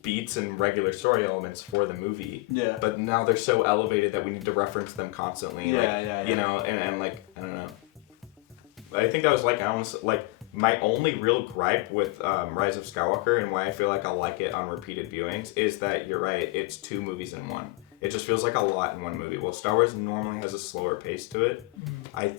beats and regular story elements for the movie. Yeah. But now they're so elevated that we need to reference them constantly. Yeah, like, yeah. You know, and like, I don't know. I think that was like, I almost, like, my only real gripe with Rise of Skywalker and why I feel like I'll like it on repeated viewings is that you're right, it's 2 movies in one. It just feels like a lot in one movie. Well, Star Wars normally has a slower pace to it.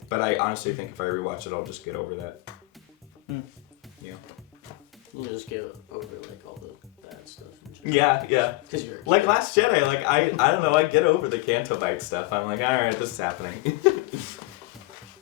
But I honestly think if I rewatch it, I'll just get over that. Yeah. You just get over like all the bad stuff. Yeah. Because you're Like Last Jedi, like I don't know, I get over the Canto Bight stuff. I'm like, all right, this is happening.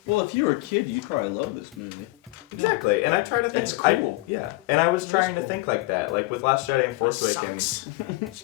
Well, if you were a kid, you'd probably love this movie. Exactly, and I try to think. It's cool. And I was trying to cool. think like that, like with Last Jedi and Force Awakens.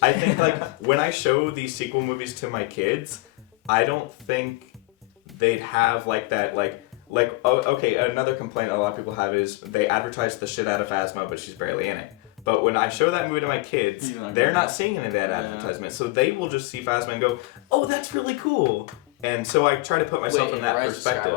I think like when I show these sequel movies to my kids, I don't think they'd have like that okay. Another complaint a lot of people have is they advertise the shit out of Phasma, but she's barely in it. But when I show that movie to my kids, they're not seeing any of that advertisement, so they will just see Phasma and go, "Oh, that's really cool." And so I try to put myself in that perspective.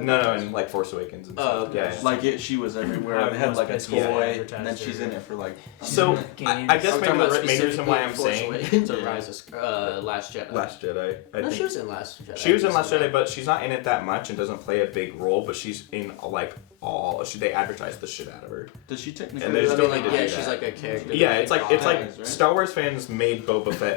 No, in like Force Awakens and stuff. Okay. Yeah. Like she was everywhere. They had like a toy, and then she's in it for like. So I guess maybe the main reason why I'm saying Last Jedi. Last Jedi. No, she was in Last Jedi. She was in Last Jedi, but she's not in it that much and doesn't play a big role. But she's in like all. They advertise the shit out of her. Does she technically? And there's still she's like a character. Yeah, it's like right? Star Wars fans made Boba Fett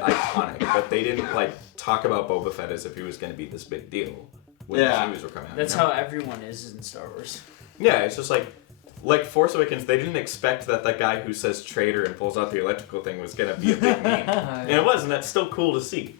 iconic, but they didn't like talk about Boba Fett as if he was going to be this big deal when the movies were coming out. That's how everyone is in Star Wars. Yeah, it's just like Force Awakens. They didn't expect that guy who says traitor and pulls out the electrical thing was going to be a big meme, and it was, and that's still cool to see.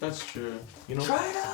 That's true. You know. Traitor.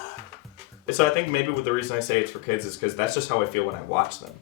So I think maybe the reason I say it's for kids is because that's just how I feel when I watch them.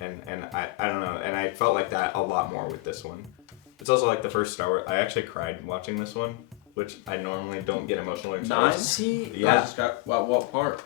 And I don't know, and I felt like that a lot more with this one. It's also like the first Star Wars. I actually cried watching this one, which I normally don't get emotional or excited. 9? See, Yeah. What part?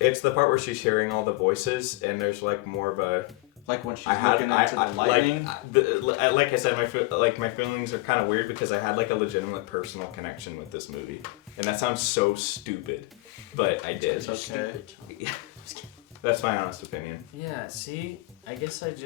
It's the part where she's hearing all the voices, and there's like more of a. Like when she's looking into the lightning. Like I said, my feelings are kind of weird because I had like a legitimate personal connection with this movie, and that sounds so stupid, but I did. It's okay. That's my honest opinion. yeah, see, I guess I was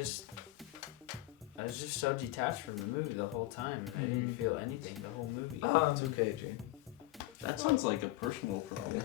just so detached from the movie the whole time. I didn't feel anything the whole movie. It's okay, Jane. That sounds like a personal problem.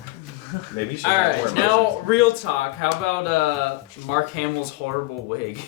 Maybe you should have more Alright, emotions. now real talk. How about Mark Hamill's horrible wig?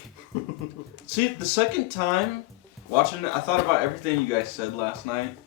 See, the second time watching it, I thought about everything you guys said last night.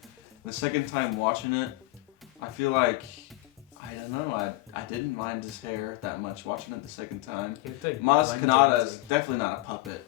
The second time watching it, I feel like, I don't know, I didn't mind his hair that much watching it the second time. Maz Kanata is definitely not a puppet.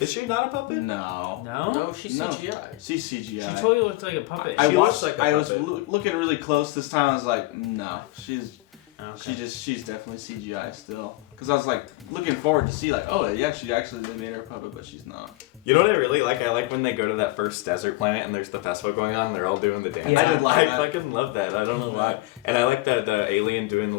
Is she not a puppet? No. No? No, she's No. CGI. She's CGI. She totally looked like a puppet. I She watched. looks like a I was puppet. looking really close this time. I was like, no, she's Okay. she's definitely CGI still. Because I was like looking forward to see like, oh yeah, they made her a puppet, but she's not. You know what I really like? I like when they go to that first desert planet and there's the festival going on and they're all doing the dance. Yeah. I did like I that. fucking love that. I don't know why. And I like the alien doing the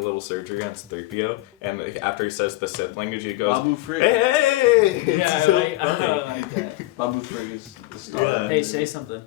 little surgery on 3PO, and after he says the Sith language, he goes, Babu Frick. hey! It's Yeah, so I funny. like that. Babu Frick is the star. Yeah. of the Hey, movie. say something.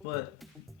What?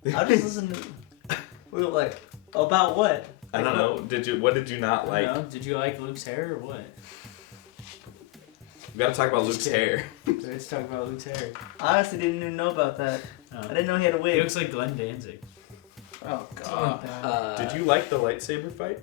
I just listened to. We were like, about what? I don't know. What did you not I like? don't know. Did you like Luke's hair or what? We gotta talk about Just Luke's kidding. hair. Let's talk about Luke's hair. I honestly didn't even know about that. I Oh. didn't know he had a He wig. looks like Glenn Danzig. Oh It's god. really bad. Did you like the lightsaber fight?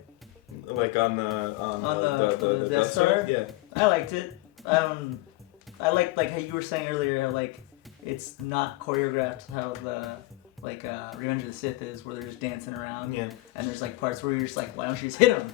Like on the Death Star? Yeah. I liked it. I liked like how you were saying earlier, how like it's not choreographed, how like Revenge of the Sith is, where they're just dancing around. Yeah. And there's like parts where you're just like, why don't you just hit him?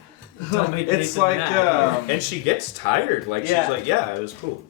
Don't make It's Nathan like mad. And she gets tired. Like Yeah. she's like, yeah, it was cool.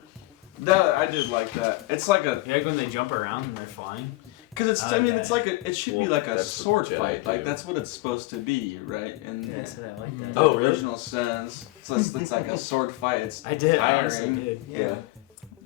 that I did like that. It's like a Yeah, like when they jump around and they're flying. because it's I mean it's like a it should be Well, like a that's sword what Jedi fight. do. Like that's what it's supposed to be, right? And Yeah, I said I like that. the Oh, really? original sense, so it's like a sword fight. It's I did. I honestly tiring. did. Yeah.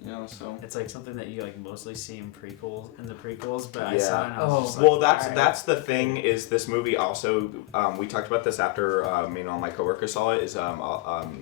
You know, so It's like something that you like mostly see in the prequels, but I Yeah. saw it and I was Oh. just like, Well, that's alright. that's the thing. Is this movie also? We talked about this after me and all my coworkers saw it. Is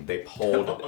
they pulled.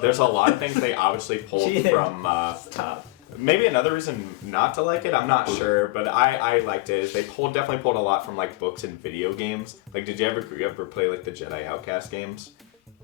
There's a lot of things they obviously pulled Yeah. from. Stop. Maybe another reason not to like it, I'm not sure, but I liked it. Is they definitely pulled a lot from like books and video games. Like, did you ever play like the Jedi Outcast games?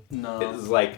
no. It was like,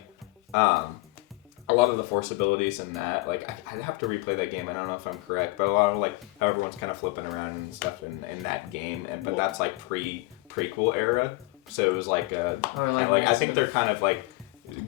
a lot of the Force abilities in that. Like, I'd have to replay that game. I don't know if I'm correct, but a lot of like how everyone's kind of flipping around and stuff in that game. But that's like prequel era, so it was like I think they're kind of like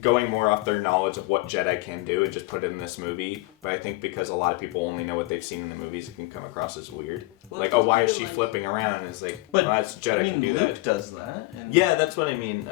going more off their knowledge of what Jedi can do and just put it in this movie. But I think because a lot of people only know what they've seen in the movies, it can come across as weird. Well, Like, oh, why is it's she like- flipping around? And it's like, But well, that's Jedi I mean, can do Luke that. does that. And Yeah, that's what I mean.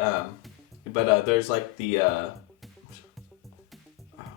But there's like the oh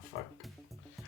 fuck.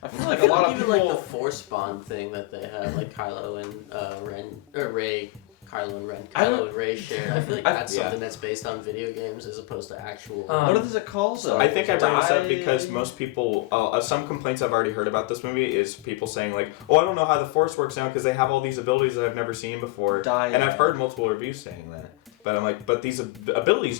I feel like a lot of even people. like the Force Bond thing that they have, like Kylo and Ren or Rey. Kylo and Ren, I don't- Kylo and Rey share. I feel like I- that's yeah. something that's based on video games as opposed to actual. What is it called? So I think I bring this up Die- because most people, some complaints I've already heard about this movie is people saying like, oh, I don't know how the Force works now because they have all these abilities that I've never seen before. And I've heard multiple reviews saying that. But I'm like, but these abilities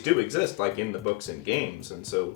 do exist like in the books and games, and so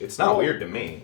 it's not Well, weird to me.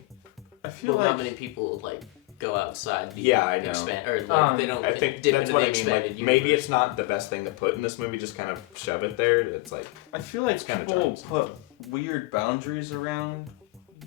I feel Well, like not many people like go outside the Yeah, I know. expand or like they don't I think dip that's into what the I mean. expanded Like, universe. maybe it's not the best thing to put in this movie. Just kind of shove it there. It's like, I feel like It's kinda people charms. put weird boundaries around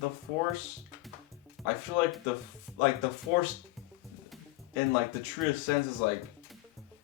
the Force. I feel like the Force, in like the truest sense, is like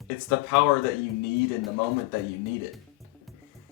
it's the power that you need in the moment that you need it.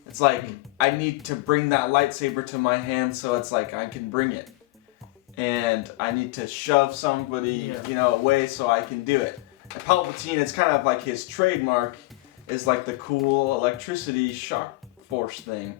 It's like I need to bring that lightsaber to my hand, so it's like I can bring it, and I need to shove somebody, away so I can do it. And Palpatine, it's kind of like his trademark, is like the cool electricity shock force thing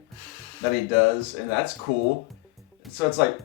that he does, and that's cool. So it's like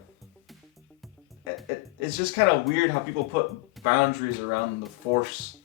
it's just kind of weird how people put boundaries around the Force.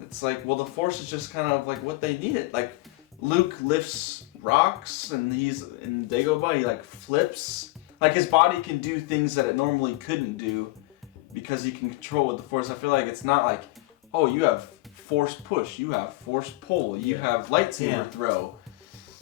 It's like, well, the Force is just kind of like what they need it. Like Luke lifts rocks, and he's in Dagobah, he like flips. Like his body can do things that it normally couldn't do because he can control with the Force. I feel like it's not like, oh, you have Force push, you have Force pull, you have lightsaber throw.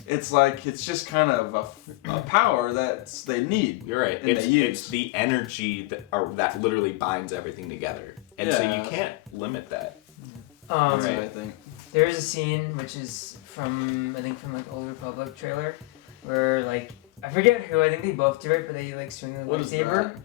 It's like it's just kind of a power that they need. you're right. And they use. It's the energy that literally binds everything together, and so Yeah. you can't limit that. That's Um, what I think. There is a scene which is from like Old Republic trailer, where like I forget who, I think they both do it, but they like swing the What is lightsaber. that?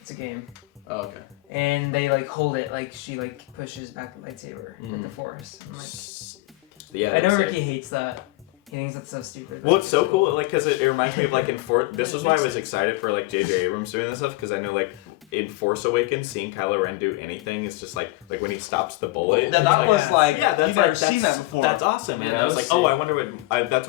It's a game, Oh, okay. and they like hold it, like she like pushes back the lightsaber with the Mm. Force. I'm like, Yeah, I know that's it. Ricky hates that. He thinks that's so stupid. Well, but it's so cool, like, because it reminds me of, like, in this is why I was excited for, like, J.J. Abrams doing this stuff, because I know, like, in Force Awakens, seeing Kylo Ren do anything is just, like when he stops the bullet. That it's was like, yeah, that's you've never like, seen that's- that before. That's awesome, and Yeah, I was that like, was oh, sick. I wonder what, that's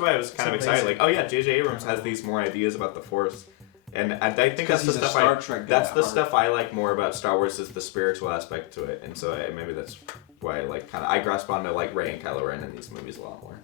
why I was kind of It's excited, amazing. like, oh, yeah, J.J. Abrams has these more ideas about the Force, and I think Because that's the he's a stuff Star Trek guy that's at the heart. stuff I like more about Star Wars is the spiritual aspect to it, and so maybe that's why, like, I grasp onto, like, Rey and Kylo Ren in these movies a lot more.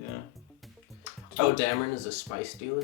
Yeah. Oh, Dameron is a spice dealer.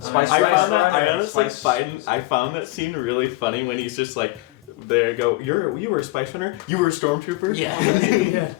Spice I Rice found that. I Runner, honestly Spice- I found that scene really funny when he's just like, "There you go. You were a spice runner. You were a stormtrooper." Yeah.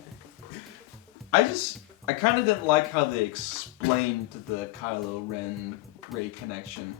I kind of didn't like how they explained the Kylo Ren Rey connection.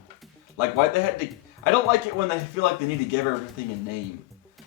Like why they had to. I don't like it when they feel like they need to give everything a name.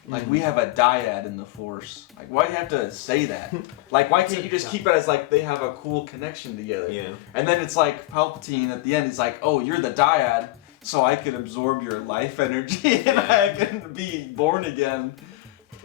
Like we have a dyad in the Force. Like why do you have to say that? Like why can't you just keep it as like they have a cool connection together? Yeah. And then it's like Palpatine at the end. He's like, oh, you're the dyad, so I can absorb your life energy and I can be born again.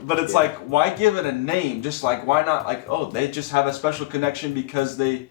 But it's like, why give it a name? Just like, why not like, oh, they just have a special connection because they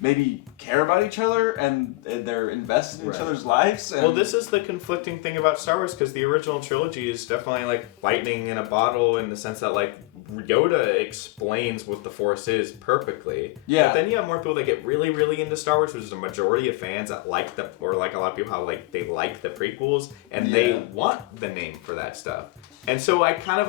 maybe care about each other and they're invested in each other's lives. And Well, this is the conflicting thing about Star Wars because the original trilogy is definitely like lightning in a bottle in the sense that like Yoda explains what the Force is perfectly. Yeah. But then you have more people that get really, really into Star Wars, which is a majority of fans that like or like a lot of people how like they like the prequels and they want the name for that stuff. And so I kind of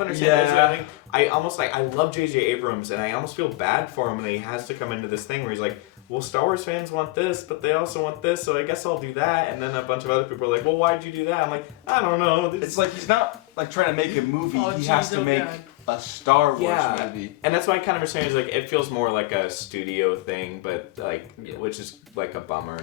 understand this. I think I almost like I love J.J. Abrams, and I almost feel bad for him, and he has to come into this thing where he's like, well, Star Wars fans want this, but they also want this, so I guess I'll do that. And then a bunch of other people are like, well, why'd you do that? I'm like, I don't know. It's like he's not like trying to make a movie. He has to make a Star Wars movie. And that's why I kind of understand is like it feels more like a studio thing, but like which is like a bummer.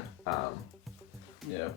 Yeah,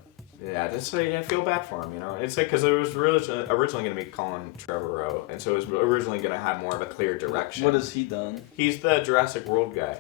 that's like I feel bad for him, you know. It's like because it was originally going to be Colin Trevorrow, and so it was originally going to have more of a clear direction. What has he done? He's the Jurassic World guy.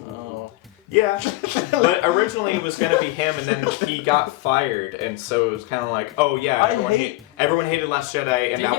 Oh. Yeah, but originally it was going to be him, and then he got fired, and so it was kind of like, oh yeah, everyone hated Last Jedi, and now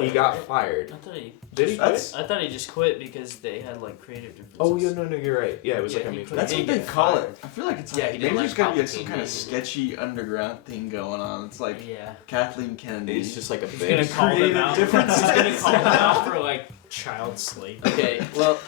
he got fired. I thought he Did he quit? I thought he just quit because they had like creative differences. Oh yeah, no, you're right. Yeah, it was like a mutual. That's what they call it. I feel like it's like he there's gotta be like some kind of sketchy underground thing going on. It's like Kathleen Kennedy. It's just like a He's gonna call them out. He's gonna call them out for like child slave. Okay, well,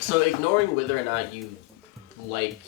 so ignoring whether or not you like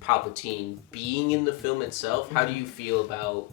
Palpatine being in the film itself, how do you feel about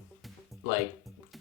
like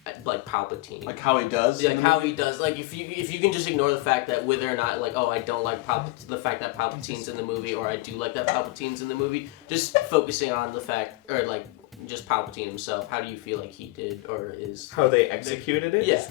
Palpatine? Like how he does? Like how he does. Like if you can just ignore the fact that whether or not like I don't like the fact that Palpatine's in the movie, or I do like that Palpatine's in the movie, just focusing on the fact or like just Palpatine himself. How do you feel like he did or is? How they executed it? Yeah.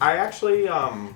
I actually I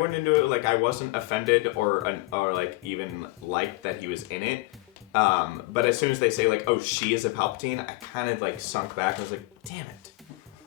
went into it like I wasn't offended or like even liked that he was in it. But as soon as they say like, oh, she is a Palpatine, I kind of like sunk back and was like, damn it.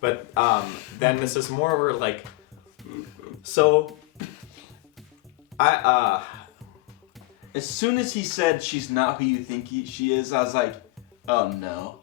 But then this is more like, so as soon as he said she's not who you think she is, I was like, oh no.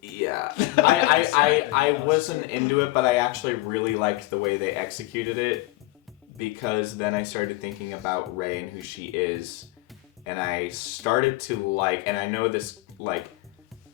Yeah, I wasn't into it, but I actually really liked the way they executed it, because then I started thinking about Rey and who she is, and I started to like, and I know this, like,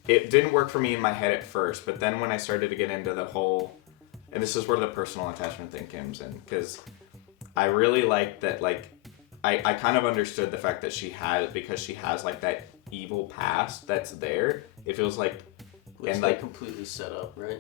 it didn't work for me in my head at first, but then when I started to get into the whole, and this is where the personal attachment thing comes in, because I really liked that, like, I kind of understood the fact that because she has, like, that evil past that's there, it feels like, Which and they like completely set up, right?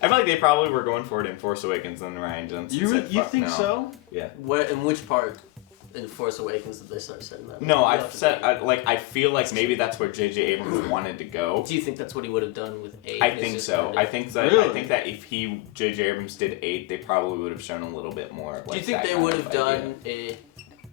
I feel like they probably were going for it in Force Awakens, and Ryan Johnson said, You think no. so? Yeah. In which part in Force Awakens did they start setting that? No, I feel like maybe that's where J.J. Abrams wanted to go. Do you think that's what he would have done with 8? I think so. I think that Really? I think that if J.J. Abrams did 8, they probably would have shown a little bit more. Do you think they would have done a?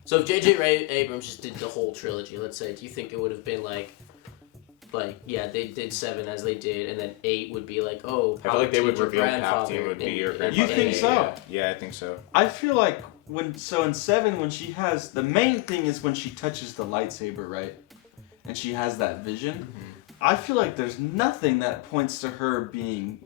So if J.J. Abrams just did the whole trilogy, let's say, do you think it would have been like yeah, they did 7 as they did, and then 8 would be like, oh, I feel like they would Palpatine's your reveal grandfather, Palpatine would be your and- grandfather. You think so? Yeah, I think so. I feel like in 7 when she has the main thing is when she touches the lightsaber, right? And she has that vision. Mm-hmm. I feel like there's nothing that points to her being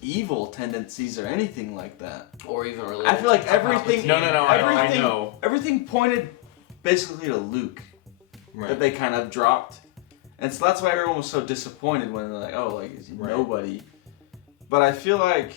evil tendencies or anything like that. Or even related. I feel like to everything. Palpatine. No, I everything, know. Everything pointed basically to Luke Right. that they kind of dropped, and so that's why everyone was so disappointed when they're like, "Oh, like is he nobody?" But I feel like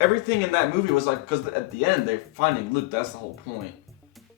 everything in that movie was like, because at the end they're finding Luke. That's the whole point,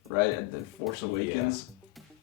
right? And then Force Awakens.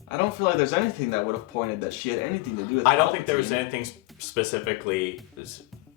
I don't feel like there's anything that would have pointed that she had anything to do with. I don't think there Palpatine. was anything specifically,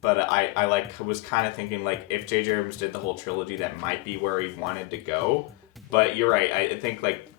but I like was kind of thinking like if J.J. Abrams did the whole trilogy, that might be where he wanted to go. But you're right. I think like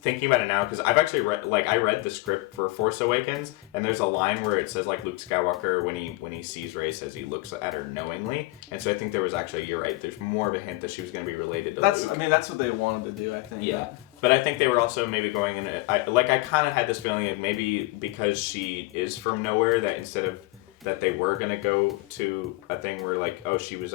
thinking about it now, because I've actually read the script for Force Awakens, and there's a line where it says like Luke Skywalker when he sees Rey says he looks at her knowingly, and so I think there was actually, you're right, there's more of a hint that she was going to be related to Luke. I mean that's what they wanted to do, I think. Yeah. But I think they were also maybe going in I kind of had this feeling of maybe because she is from nowhere, that instead of that they were going to go to a thing where like, oh, she was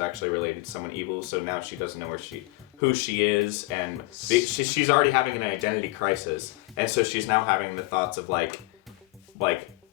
actually related to someone evil, so now she doesn't know who she is, and she's already having an identity crisis, and so she's now having the thoughts of like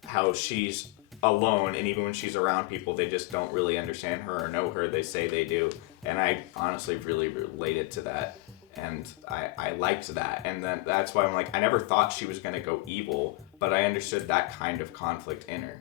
how she's alone, and even when she's around people, they just don't really understand her or know her. They say they do, and I honestly really related to that, and I liked that, and then that's why I'm like, I never thought she was going to go evil, but I understood that kind of conflict in her.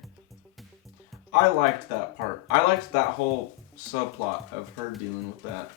I liked that part. I liked that whole subplot of her dealing with that.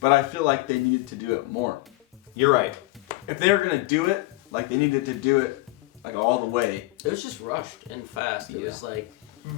but I feel like they needed to do it more. You're right. If they were gonna do it, like they needed to do it like all the way. It was just rushed and fast. It was like,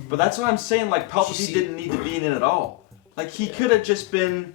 But that's what I'm saying. Like Palpatine didn't need to be in it at all. Like he could have just been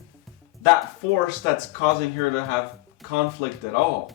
that force that's causing her to have conflict at all.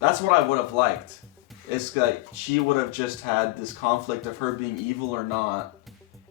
That's what I would have liked. It's like she would have just had this conflict of her being evil or not,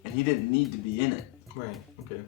and he didn't need to be in it. Right. Okay.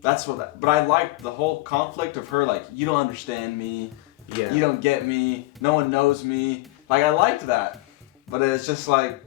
That's what. But I liked the whole conflict of her. Like you don't understand me. Yeah. You don't get me. No one knows me. Like I liked that, but it's just like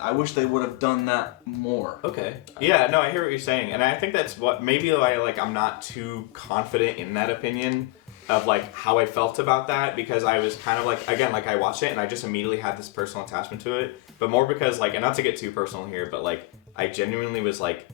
I wish they would have done that more. Okay. Yeah. No, I hear what you're saying, and I think that's what maybe I'm not too confident in that opinion of like how I felt about that, because I was kind of like, again, like I watched it and I just immediately had this personal attachment to it, but more because like, and not to get too personal here, but like I genuinely was like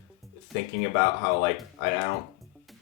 thinking about how like I don't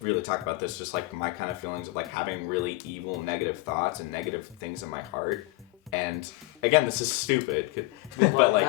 really talk about this, just like my kind of feelings of like having really evil negative thoughts and negative things in my heart. And again, this is stupid, but like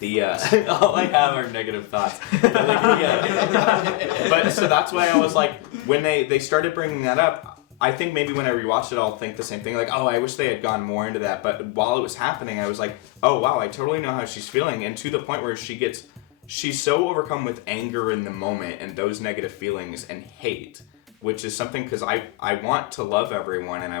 the all I have are negative thoughts. But, like, but so that's why I was like, when they started bringing that up, I think maybe when I rewatched it, I'll think the same thing. Like, oh, I wish they had gone more into that. But while it was happening, I was like, oh wow, I totally know how she's feeling, and to the point where she's so overcome with anger in the moment and those negative feelings and hate, which is something, because I want to love everyone and I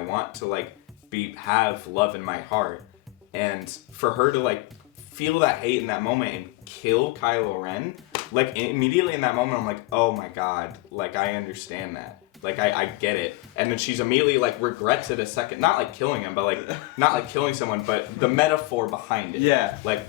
want to like have love in my heart, and for her to like feel that hate in that moment and kill Kylo Ren, like immediately in that moment I'm like, oh my god, like I understand that, like I get it. And then she's immediately like regrets it a second, not like killing him, but like not like killing someone, but the metaphor behind it. Yeah. Like,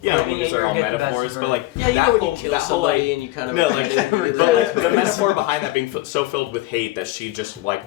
yeah, movies are all metaphors, but like yeah, you that know when whole, you kill that whole, somebody like, and you kind of no, like, but like the metaphor behind that being so filled with hate that she just like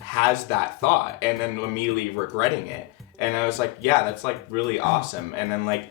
has that thought and then immediately regretting it. And I was like, yeah, that's like really awesome. And then like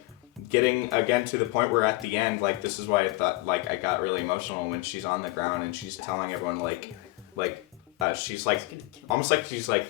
getting again to the point where at the end, like this is why I thought like I got really emotional when she's on the ground and she's telling everyone she's like almost like she's like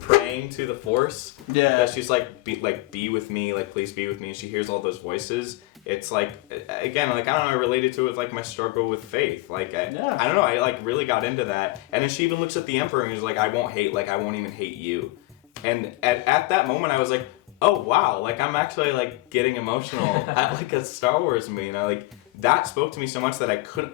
praying to the Force. Yeah. That she's like be with me, like please be with me. And she hears all those voices. It's like, again, like I don't know, I related to it with like my struggle with faith. Like I don't know, I like really got into that. And then she even looks at the Emperor and is like, I won't even hate you. And at that moment I was like, oh wow, like I'm actually like getting emotional at like a Star Wars movie. And I like that spoke to me so much that I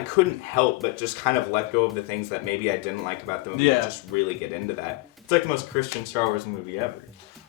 couldn't help but just kind of let go of the things that maybe I didn't like about the movie and just really get into that. It's like the most Christian Star Wars movie ever.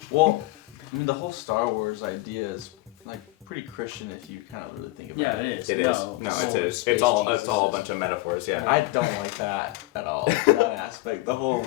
Well, I mean the whole Star Wars idea is like pretty Christian if you kind of really think about it. Yeah, it is. It is. No, it is. It's all a bunch of metaphors. Yeah. I don't like that at all. That aspect, the whole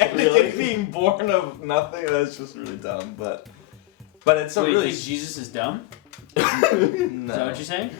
anything being born of nothing. That's just really dumb. But it's a Wait, really you think Jesus is dumb? no. Is that what you're saying?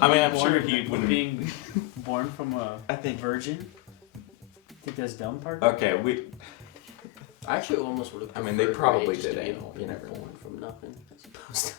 I mean, I'm Born- sure he wouldn't. being born from a I think virgin. Think that's dumb part? Okay, we. I actually almost would have. I mean, they probably did it. anal, You know, never born from nothing, as opposed to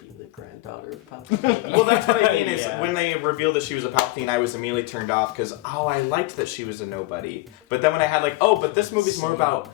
being the granddaughter of Palpatine. Well, that's what I mean. Is Yeah. when they revealed that she was a Palpatine, I was immediately turned off because I liked that she was a nobody. But then when I had like, but this movie's more about,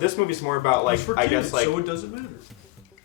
this movie's more about like, I guess like. So it doesn't matter.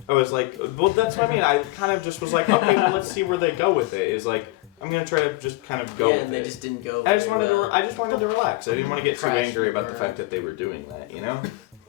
I was like, well, that's what I mean. I kind of just was like, okay, well, let's see where they go with it. Is like, I'm gonna try to just kind of go with and they it. just didn't go. I just very wanted well. to. I just wanted to relax. I didn't want to get too Crash angry and about the burn. fact that they were doing that. You know,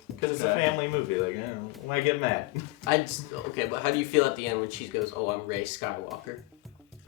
because it's a family movie. Like, why get mad? Okay, but how do you feel at the end when she goes, "Oh, I'm Rey Skywalker"?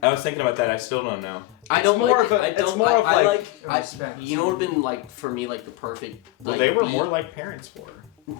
I was thinking about that. I still don't know. I don't more like of it. a- I it's don't. more of I like- Respect. You know what would have been like for me, like the perfect. Well, Like, they were beat? more like parents for her.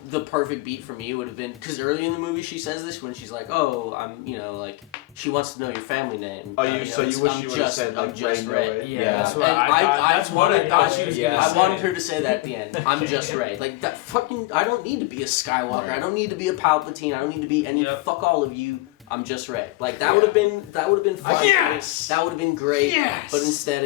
The perfect beat for me would have been because early in the movie she says this when she's like, "Oh, I'm," like she wants to know your family name. Oh, you so you wish I'm you would have just, said I'm like just Ray. Ray. Yeah, that's And what I thought. That's what I thought she was gonna I say. wanted her to say that at the end. I'm just Ray. Like that fucking. I don't need to be a Skywalker. I don't need to be a Palpatine. I don't need to be any. Yep. Fuck all of you. I'm just Ray. Like that would have been. That would have been fun. Yes! That would have been great. Yes! But instead,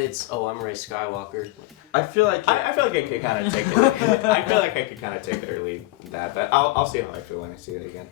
it's I'm Ray Skywalker. I feel like I feel like I could kind of take it. I feel like I could kind of take it early that, but I'll see how I feel when I see it again.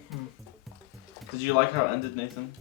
Did you like how it ended, Nathan?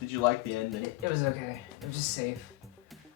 Did you like the ending? It was okay. It was just safe.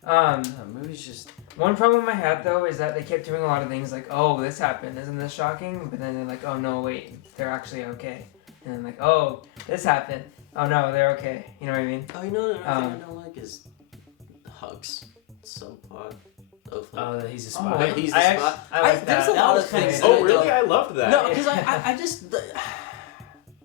The movie's just. One problem I had though is that they kept doing a lot of things like, oh, this happened, isn't this shocking? But then they're like, oh no, wait, they're actually okay. And then like, oh, this happened. Oh no, they're okay. You know what I mean? Oh, you know another thing I don't like is hugs. Subplot. Of that he's a Oh, spy. he's the I spy. I like There's that. a That lot was of kinda things. good. Oh, really? I loved that. No, because I just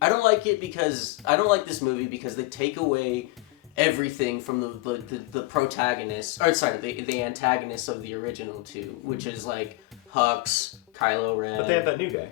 I don't like it because I don't like this movie because they take away everything from the protagonist, or sorry, the antagonist of the original two, which is like Hux, Kylo Ren. But they have that new guy.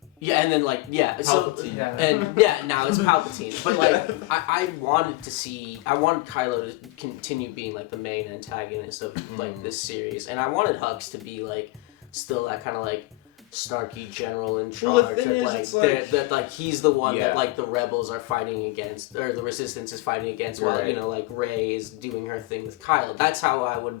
Yeah, and then like Palpatine. Yeah. and now it's Palpatine. But like I wanted Kylo to continue being like the main antagonist of like this series, and I wanted Hux to be like still that kind of like snarky general in charge. Well, the thing that, is, like, it's like- that he's the one Yeah. that like the rebels are fighting against, or the resistance is fighting against, while Right. like Rey is doing her thing with Kylo. That's how I would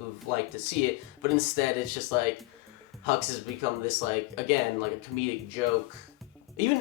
have liked to see it. But instead, it's just like Hux has become this like again like a comedic joke. Even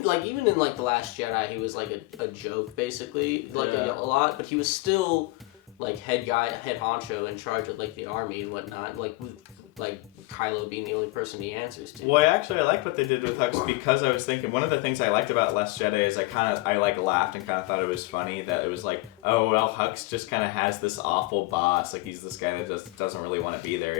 in like The Last Jedi, he was like a joke basically, like a lot, but he was still like head honcho in charge of like the army and whatnot, like with like Kylo being the only person he answers to. Well, actually, I like what they did with Hux because I was thinking one of the things I liked about Last Jedi is I like laughed and kind of thought it was funny that it was like, oh well, Hux just kind of has this awful boss, like he's this guy that just doesn't really want to be there.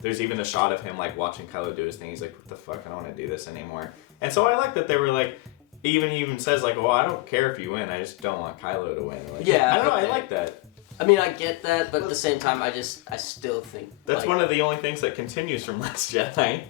There's even a shot of him like watching Kylo do his thing. He's like, what the fuck, I don't want to do this anymore. And so I like that they were like, he even says like, well, I don't care if you win, I just don't want Kylo to win. Like, Yeah, I don't know, okay. I like that. I mean, I get that, but at the same time, I still think That's like, one of the only things that continues from Last Jedi.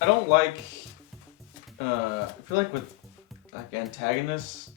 I don't like. I feel like with like antagonists,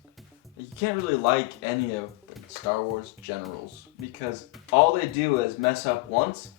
you can't really like any of Star Wars generals because all they do is mess up once,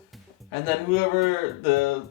and then whoever the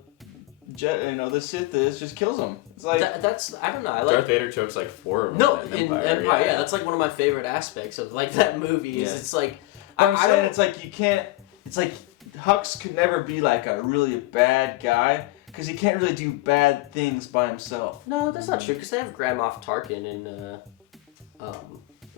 Sith is just kills them. It's like that's I don't know. I like Darth Vader chokes like 4 of them. no in in Empire. Yeah, that's like one of my favorite aspects of like that movie. Is Yeah. it's like I'm I saying don't. it's like you can't. It's like Hux could never be like a really bad guy because he can't really do bad things by himself. No, that's not true because they have Grand Moff Tarkin in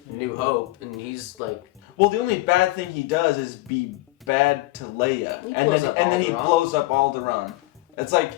New Hope, and he's like Well, the only bad thing he does is be bad to Leia, He and blows then up he Alderaan. blows up Alderaan. It's like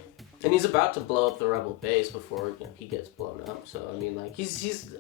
and he's about to blow up the Rebel base before he gets blown up. So I mean, like he's.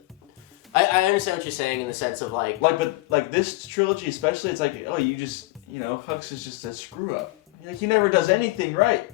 I understand what you're saying in the sense of like but this trilogy especially, it's like you just Hux is just a screw up. Like he never does anything right.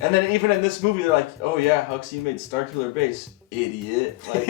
And then even in this movie, they're like, oh yeah, Hux, you made Starkiller Base, idiot. Like,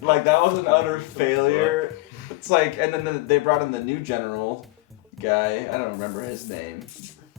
like that was an utter failure. It's like, and then they brought in the new general guy. I don't remember his name,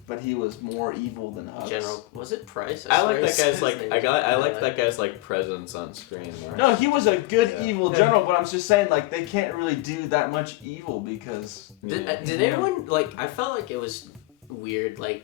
but he was more evil than Hux. General. Was it Price? I like swear that it says guy's like his I name. got I like Yeah. that guy's like presence on screen. More. No, he was a good Yeah. evil general, but I'm just saying like they can't really do that much evil because Did anyone like? I felt like it was weird. Like,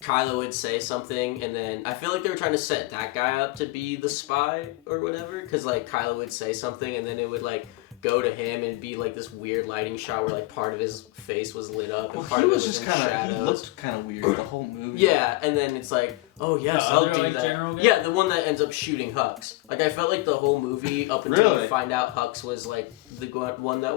Kylo would say something, and then I feel like they were trying to set that guy up to be the spy or whatever. Because like Kylo would say something, and then it would like go to him and be like this weird lighting shot where like part of his face was lit up and well, part he of it was was just in kind of shadows. he looked kind of weird the whole movie. Yeah, and then it's like, oh yes, The I'll other, do like, that. general guy? Yeah, the one that ends up shooting Hux. Like I felt like the whole movie up until Really? you find out Hux was like the one that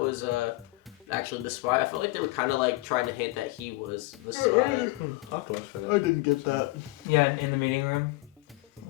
was actually the spy. I felt like they were kind of like trying to hint that he was the spy. I'll have to watch for that. I didn't get that. Yeah, in the meeting room,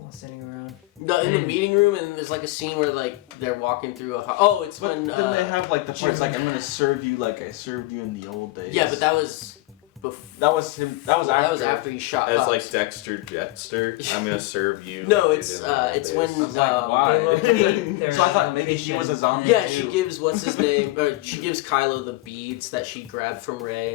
all sitting around. No, in the meeting room, and there's like a scene where like they're walking through a. Oh, it's But when. then they have like the parts like I'm gonna serve you like I served you in the old days. Yeah, but that was before. that was him. That was after. That was after he shot. As Hux. like Dexter Jetster, I'm gonna serve you. No, like you it's did in the old it's days. when. I was like, why? They locate their So I thought maybe she was a zombie. Yeah, too. she gives what's his name, or she gives Kylo the beads that she grabbed from Rey,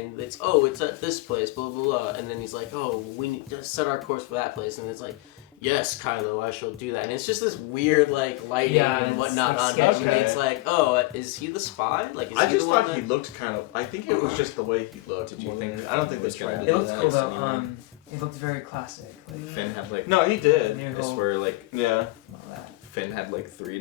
and it's at this place, blah blah blah, and then he's like, oh, we need to set our course for that place, and it's like, yes, Kylo, I shall do that, and it's just this weird like lighting Yeah, and it's, whatnot like, on him, sketchy. and it's like, oh, is he the spy? Like, is I he just the one thought he that... looked kind of. I think it was just the way he looked. Did you more think than- I don't think they was tried gonna to It do looked that. cool though. anymore. It looked very classic. Like, Finn had like No, he did. New I Hope, swear like Yeah. all that. Finn had like 3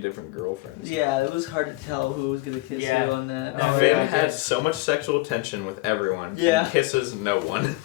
different girlfriends. Yeah, it was hard to tell who was gonna kiss Yeah. who on that. Oh, Finn yeah, had okay. so much sexual tension with everyone. Yeah. And kisses no one.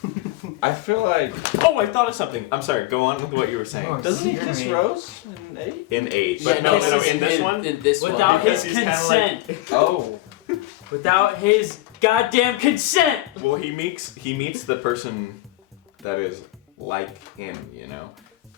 I feel like Oh, I thought of something. I'm sorry. Go on with what you were saying. Oh, doesn't he You're kiss mean. Rose in 8? In 8, Yeah, but no. kisses In this one, in this Without one. his Because he's kinda consent. Oh. Without his goddamn consent. well, he meets the person that is like him,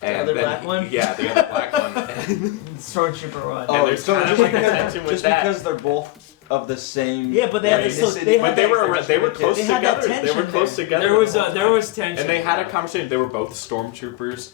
And other then black one? Yeah, the other black one. And Stormtrooper one. And there's kind of just like a because, tension with just that. because they're both of the same. Yeah, but they had ethnicity. this. They But had they that- were close They had that together. They were tension close there. together. There was tension. And they had a conversation. They were both stormtroopers.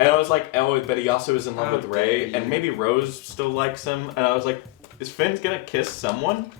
And I was like, oh, but he also is in love How with Rey. dare And you. maybe Rose still likes him. And I was like, is Finn's gonna kiss someone?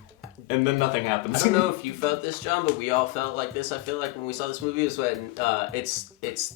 And then nothing happens. I don't know if you felt this, John, but we all felt like this. I feel like when we saw this movie was when it's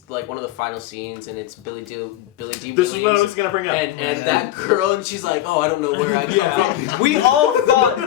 like one of the final scenes, and it's Billy D. This is Williams. what I was gonna bring up. And that girl, and she's like, oh, I don't know where I come from. We all thought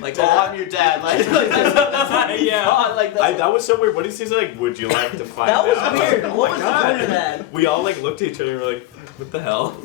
like, oh, I'm your dad. Like that's what we thought. Like That was so weird. What did he say? Like, would you like to find That was out? weird. Oh What my was God. the point of that? We all like looked at each other and were like, what the hell?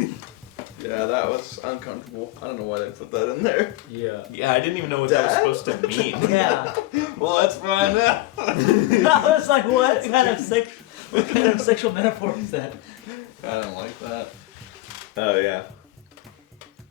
Yeah, that was uncomfortable. I don't know why they put that in there. Yeah. Yeah, I didn't even know what that was supposed to mean. Yeah. Well, let's find out. I was like, what kind of sexual metaphor is that? I don't like that. Oh yeah.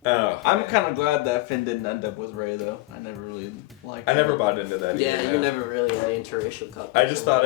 Oh. I'm kind of glad that Finn didn't end up with Rey, though. I never really liked I never that. bought into that. Yeah, either, you're never really an interracial couple. I just thought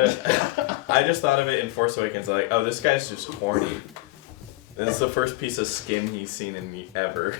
of it in Force Awakens. Like, oh, this guy's just horny. This is the first piece of skin he's seen in me ever.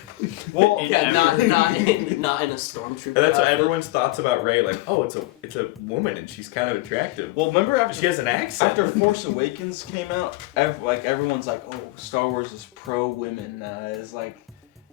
Well, Yeah, not in a stormtrooper. And that's what outfit. everyone's thoughts about Rey. Like, oh, it's a woman and she's kind of attractive. well, remember She after has an accent. After Force Awakens came out, everyone's like, "Oh, Star Wars is pro women now." It's like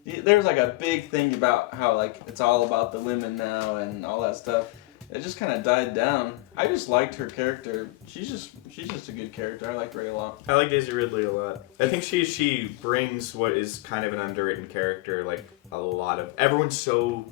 there's like a big thing about how like it's all about the women now and all that stuff. It just kind of died down. I just liked her character. She's just a good character. I like Rey a lot. I like Daisy Ridley a lot. I think she brings what is kind of an underwritten character. Like a lot of everyone's so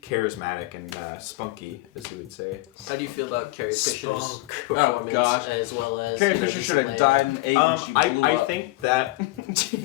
charismatic and spunky, as you would say. How do you feel about Carrie Fisher's Spunk. performance, gosh. as well as Carrie you know, Fisher just should have Leia? died in 8 and she blew I up. think that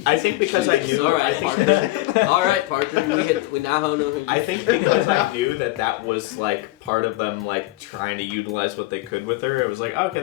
I think because I knew. All I right, think Parker. All right, Parker. We now know who you. I think because I knew that was like part of them like trying to utilize what they could with her. It was like, okay,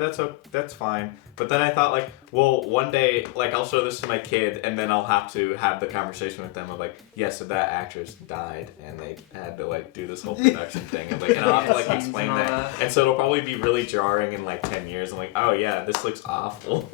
that's fine. But then I thought like, well, one day like I'll show this to my kid and then I'll have to have the conversation with them of like, yes, so that actress died and they had to like do this whole production thing and like and I'll have to like Scenes explain and all that. that. And so it'll probably be really jarring in like 10 years. I'm like, oh yeah, this looks awful.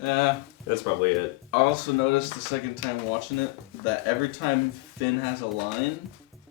That's probably it. I also noticed the second time watching it that every time Finn has a line,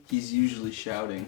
he's usually shouting.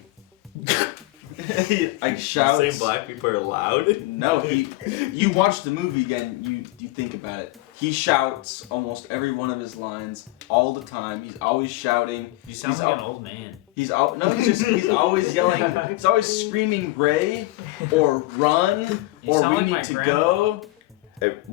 He like shouts. Saying black people are loud. No, you watch the movie again, you think about it. He shouts almost every one of his lines all the time. He's always shouting. You sound He's like an al- old man. He's always yelling. He's always screaming Ray or run You or sound we like need my to grandma. go.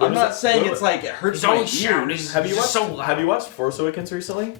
I'm not saying it's like it hurts He's my always shouting. ears. Have you It's watched so loud. Have you watched Force Awakens recently?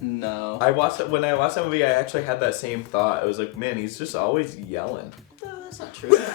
No. I watched it when I watched that movie. I actually had that same thought. I was like, man, he's just always yelling. No, that's not true. That's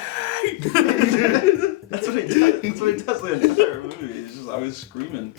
what he does. That's what he does in the entire movie. He's just always screaming.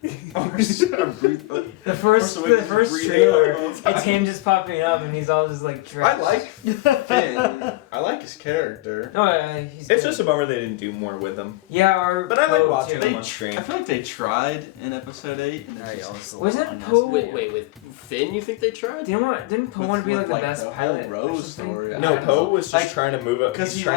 The first Awakens breathing trailer, all the time. it's him just popping up and he's all just like dressed. I like Finn. I like his character. No, he's It's good. just a bummer they didn't do more with him. Yeah, or But I like Poe, watching too. them on screen. I feel like they tried in episode 8. And Yeah, it just, y'all, it's a Wasn't little Poe- unnecessary. Wait, with Finn, you think they tried? Didn't Poe want to be like the best the pilot? whole or Rose something? story. I No, don't Poe know. was just Like, trying to move up. 'cause He's he, trying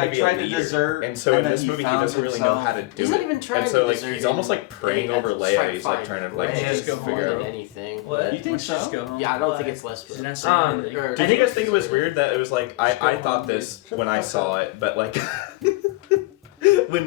like, to be tried a to leader, desert, and so and in then this he movie he found doesn't really know himself. how to do He's it. not even trying and so to like desert he's almost him. like praying He's over trying Leia. to He's like find trying to like Rey just go figure more out. than anything. What? You think Let's just so? go home. Yeah, I don't think it's less. She's not saying anything. Or- Did you guys think it was weird that it was like I thought this when I saw it, but like when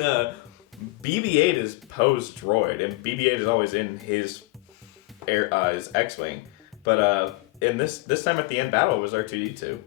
BB-8 is Poe's droid and BB-8 is always in his his X-wing, but in this time at the end battle it was R2D2.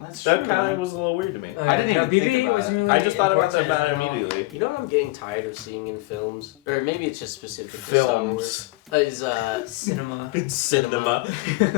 That's That true. kind of was a little weird to me. I didn't even BB think about wasn't it. really I just thought about that important about it at all. immediately. You know what I'm getting tired of seeing in films, or maybe it's just specific to Star Wars. Films Is Cinema. in cinema,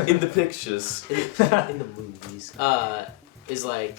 in the pictures. in the movies. Is like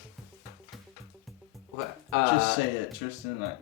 what? Just say it, Tristan.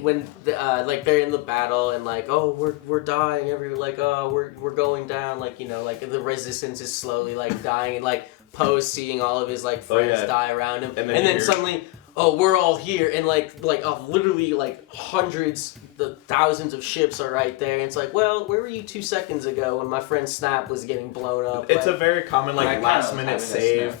When like they're in the battle and like, oh, we're dying, we're going down, like, you know, like the resistance is slowly like dying, and like Poe's seeing all of his like friends die around him, and then suddenly, oh, we're all here, and like literally like hundreds, the thousands of ships are right there, and it's like, well, where were you 2 seconds ago when my friend Snap was getting blown up? It's like, a very common I like kinda last was minute having that save.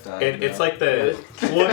snap time, It's though. like the well,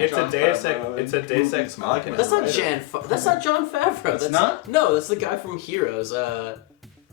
it's John a Deus Favreau Ex. It's a in Deus movies. Ex I like Machina. him that's not Writer. That's not John Favreau. It's That's not? No, that's the guy from Heroes.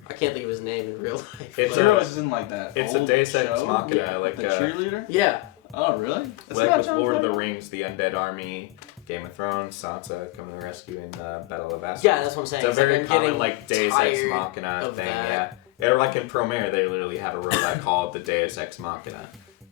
I can't think of his name in real life. It's Zero isn't like that. It's a old Deus Ex show? Machina, like the cheerleader. Yeah. Oh really? It's like not with John Lord of the Favreau? Rings, the Undead Army, Game of Thrones, Sansa coming to the rescue in Battle of Azeroth. Yeah, that's what I'm saying. It's a very I'm common getting like Deus Ex tired Machina of thing. that. Yeah, or like in Promare, they literally have a robot called the Deus Ex Machina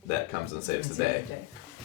that comes and saves the day.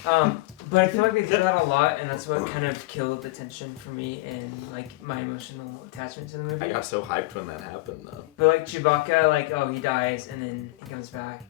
But I feel like they do that a lot, and that's what kind of killed the tension for me and like my emotional attachment to the movie. I got so hyped when that happened though. But like Chewbacca, like he dies and then he comes back.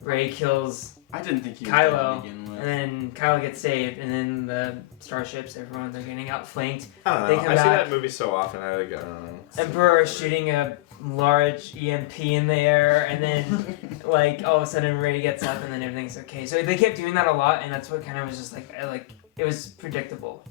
Rey kills I didn't think he was Kylo, gonna begin with. and then Kylo gets saved, and then the starships, everyone, they're getting outflanked. I don't They know. come I see back. that movie so often. I don't know. Emperor shooting a large EMP in the air, and then like all of a sudden Rey gets up, and then everything's okay. So they kept doing that a lot, and that's what kind of was just like it was predictable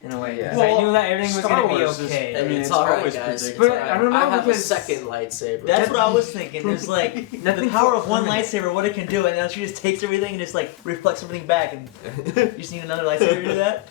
in a way. Yeah. 'Cause I knew that everything was Star gonna be Wars is- okay. I mean, it's it's alright, always guys. predictable. But I don't know I have because a second lightsaber. That's what I was thinking. It's like the Nothing power of one permanent. lightsaber, what it can do, and now she just takes everything and just like reflects everything back. And you just need another lightsaber to do that.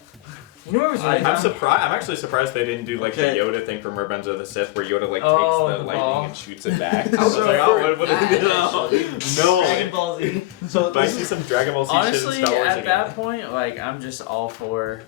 You know what was really I'm dumb? surprised. I'm actually surprised they didn't do like Okay. the Yoda thing from Revenge of the Sith, where Yoda like Oh, takes the the lightning ball. and shoots it back. I I was would like, prefer oh, what that, did No. Dragon Ball Z. So But I this see is, some Dragon Ball Z Honestly, shit in Star Wars at again. that point, like I'm just all for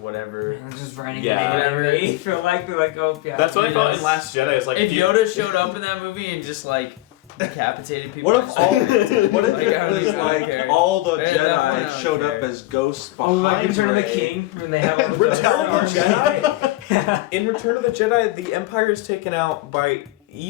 whatever. I'm just writing Yeah. whatever you feel like. They're like, oh yeah. That's what I You felt know, in Last Jedi. Is like If you- Yoda showed up in that movie and just like decapitated people, what I'd if just all be like, what if Like, I it don't was even like care. all the At that point, I Jedi don't showed care. up as ghosts Oh, behind like Return of the Rey? King when they have all the Return of the Jedi. Yeah. In Return of the Jedi, the Empire is taken out by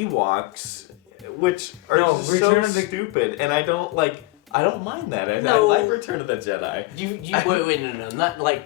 Ewoks, which are No, just Return so of the- stupid, and I don't mind that. I No. like Return of the Jedi. You wait, no, not like.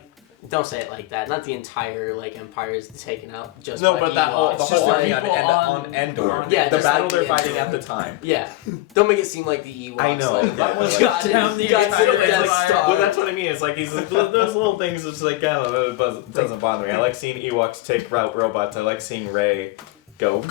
Don't say it like that. Not the entire like empire is taken out. Just No, by but that whole, Ewoks. the It's whole just the thing people on Endor. on- Yeah, the just battle like they're the fighting Endor. at the time. Yeah, don't make it seem like the Ewoks. I know. Like, That was got down the got entire to the Death empire. Star. Well, that's what I mean. It's like these those little things. It's like I don't know. It doesn't bother me. I like seeing Ewoks take out robots. I like seeing Rey go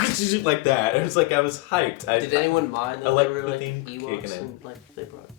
like that. It was like I was hyped. Did anyone mind that I like they were the like theme kicking Ewoks in. and like they brought?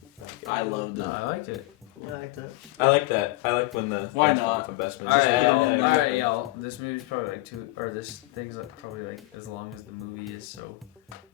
I loved No, it. I liked it. I like that. I like that. I like when the Why things not? come off investment. All Just right, put it y'all. in All there. right, y'all. This movie's probably like this thing's like probably like as long as the movie is, so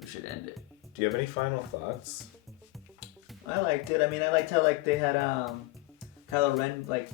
we should end it. Do you have any final thoughts? I liked it. I mean, I liked how like they had Kylo Ren like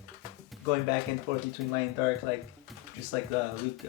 going back and forth between light and dark, like just like Luke.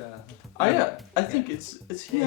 I think it's he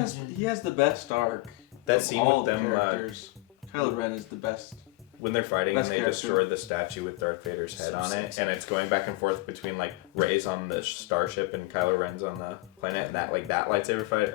has the best arc. That of scene all with the them characters. Kylo Ren is the best. when they're fighting Best and they character. destroy the statue with Darth Vader's head So on it, sexy. and it's going back and forth between like Rey's on the starship and Kylo Ren's on the planet, and that lightsaber fight.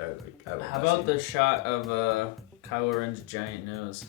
I love How that about scene. the shot of Kylo Ren's giant nose?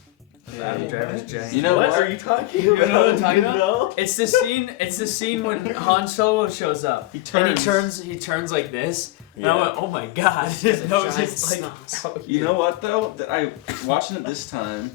Adam Driver's giant. You know what what? are you talking You about? know what I'm talking about? No. It's the scene. It's the scene when Han Solo shows up. He And turns. he turns like this. And I Yeah. went, oh my god, his nose is like. Giant out You here. know what though? That I watching it this time,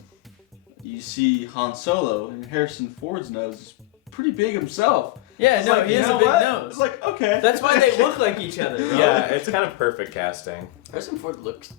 you see Han Solo and Harrison Ford's nose is pretty big himself. Yeah, It's no, like, he you has a know big what? nose. It's like okay. That's why they look like each other. Bro. Yeah, it's kind of perfect casting. Harrison Ford looks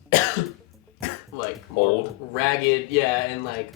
like more Old? ragged, yeah, and like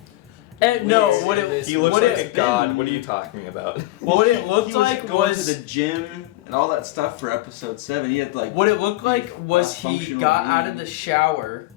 And no, weird what in it this He looks what like it a god. What are you talking about? what it looked he was like going was to the gym and all that stuff for episode 7. He had like what it looked like was he functional got out of being. the shower.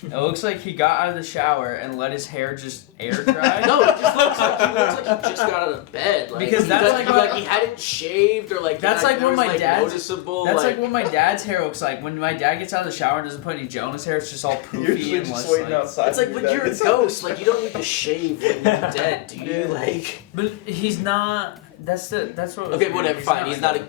It looks like he got out of the shower and let his hair just air dry. no, it just looks like he just got out of bed. Like, Because he that's doesn't- like what- he hadn't shaved or like That's that, like there what was, my like, dad's- noticeable. That's like what my dad's hair looks like. When my dad gets out of the shower and doesn't put any gel in his hair, it's just all poofy and less like. outside. It's like, but you're a ghost. Like, you don't need to shave when you're dead, do you? Like, But he's not. That's what. Was okay, weird. whatever, fine. He's not a like-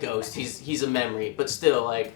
ghost. He's a memory. But still, like,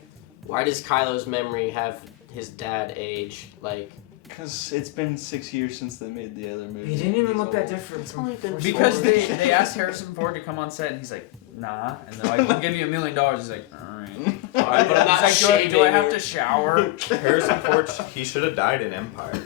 why does Kylo's memory have his dad age? Like, because it's been 6 years since they made the other movie. He didn't even He's look that old. different It's from only been Force Because Awakens. they asked Harrison Ford to come on set and he's like, nah, and they're like, we'll give you $1 million. He's like, all right. Alright, but I'm not He's like, do I have shaving to shower? Harrison Ford, he should have died in Empire.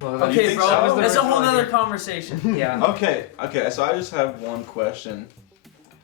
Well, You Okay, think bro, so? that's a whole nother conversation. Yeah. Okay, so I just have one question.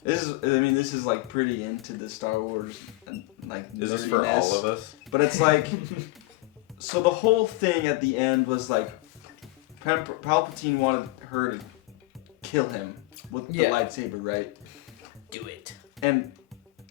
This is like pretty into the Star Wars, like Is this for nerdiness. all of us? But it's like, so the whole thing at the end was like, Palpatine wanted her to kill him with the Yeah. lightsaber, right? Do it. And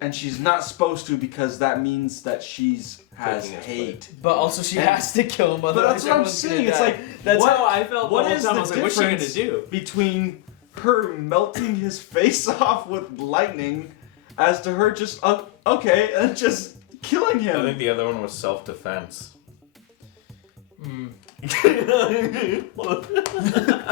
and she's not supposed to because that means that she's has Taking his hate. But also she And- has to kill him. But that's otherwise what I'm everyone's gonna saying. It's die. like That's what, how I felt. what the whole is time. the I was like, what's she gonna difference do? between her melting his face off with lightning, as to her just okay and just killing I him? think the other one was self-defense.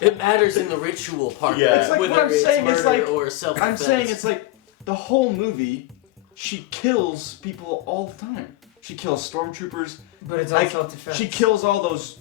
It matters in the ritual part. Yeah. It's like whether what I'm saying. murder It's like or self-defense. I'm saying it's like the whole movie. She kills people all the time. She kills stormtroopers. But it's all Like, self-defense. She kills all those,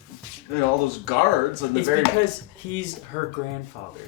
all those guards and the It's very. because he's her grandfather.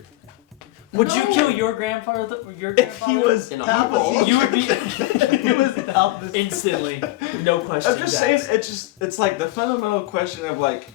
Would you No. kill your grandfather? Your If he grandfather? was In a evil, movie. You would be It was Palpatine. instantly, no question. I'm just saying, it's like the fundamental question of like,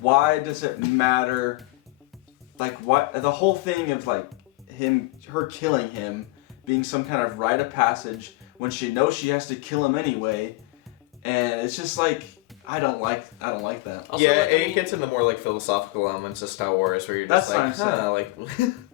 why does it matter? Like, what the whole thing of like her killing him being some kind of rite of passage when she knows she has to kill him anyway, and it's just like I don't like that. Also, Yeah, like, I it mean, gets into more like philosophical elements of Star Wars where you're just That's what I'm like,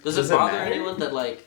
does does it it bother matter? anyone that like,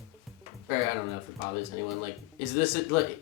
or I don't know if it bothers anyone. Like, is this like,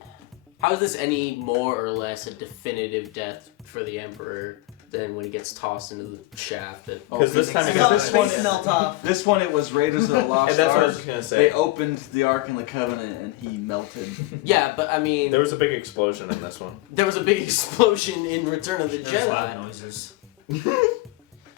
how is this any more or less a definitive death for the Emperor than when he gets tossed into the shaft? Because this time I it saw goes his this face one. melt off. This one, it was Raiders of the Lost And that's what I was Ark. just gonna They say. opened the Ark in the Covenant and he melted. Yeah, but I mean, There was a big explosion in this one. there was a big explosion in Return of the There's loud Jedi. noises.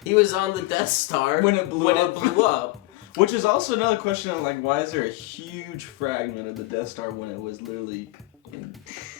He was on the Death Star When it blew up. It blew up. Which is also another question of like, why is there a huge fragment of the Death Star when it was literally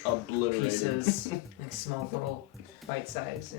obliterated? Pieces, like small little bite size,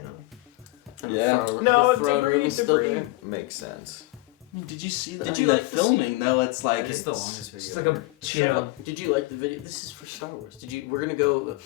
And Yeah. the throne, No, the throne room is still debris there. makes sense. I mean, did you see that? Did in you the like the filming though? It's like It's the longest video. It's like a Cheeto. Did you like the video? This is for Star Wars. We're gonna go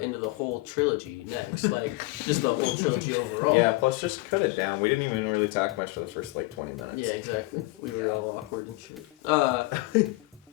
into the whole trilogy next, like just the whole trilogy overall. Yeah, plus just cut it down. We didn't even really talk much for the first like 20 minutes. Yeah, exactly. We were all awkward and shit.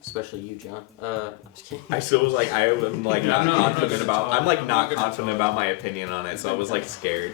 Especially you, John. I'm just kidding. I still was like, I am like Yeah, not I'm not confident gonna about. talk. I'm like I'm not not gonna confident talk. about my opinion on it, so I was like scared.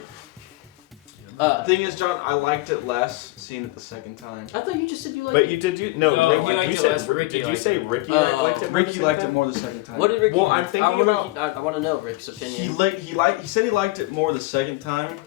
the thing is, John, I liked it less seeing it the second time. I thought you just said you liked But it. you did you No, no, you Ricky, liked you it said less, Ricky did you liked say it. Ricky Oh. liked it? more Ricky the liked it second more the second time. What did Ricky? Well, think? I'm thinking about- I want to know Rick's opinion. He said he liked it more the second time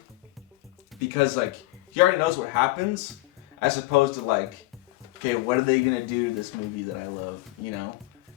because like he already knows what happens, as opposed to like, okay, what are they gonna do to this movie that I love,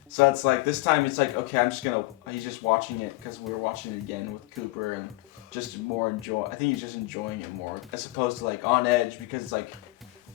So it's like this time it's like, okay, he's just watching it because we were watching it again with Cooper and just more enjoy. I think he's just enjoying it more as opposed to like on edge because it's like,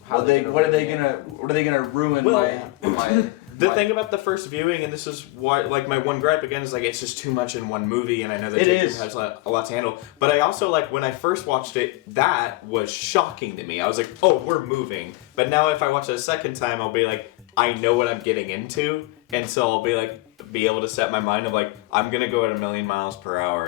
How what they are they gonna ruin Well, my The thing about the first viewing, and this is why, like, my one gripe again is like it's just too much in one movie, and I know that It J.J. is. has a lot to handle. But I also like when I first watched it, that was shocking to me. I was like, oh, we're moving. But now if I watch it a second time, I'll be like, I know what I'm getting into, and so I'll be able to set my mind of like I'm gonna go at 1,000,000 miles per hour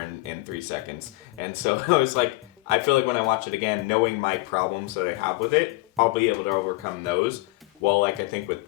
in 3 seconds. And so I was like, I feel like when I watch it again, knowing my problems that I have with it, I'll be able to overcome those. Well, like I think with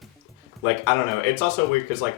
like, I don't know. It's also weird because, like,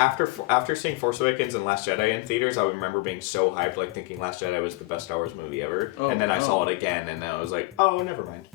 after seeing Force Awakens and Last Jedi in theaters, I remember being so hyped, like, thinking Last Jedi was the best Star Wars movie ever. And then I saw it again, and I was like, oh, never mind.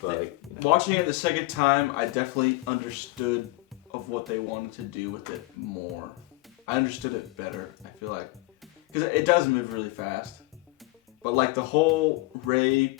But, like, Watching it the second time, I definitely understood of what they wanted to do with it more. I understood it better, I feel like. Because it does move really fast. But, like, the whole Rey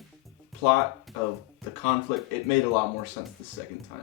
plot of the conflict, it made a lot more sense the second time.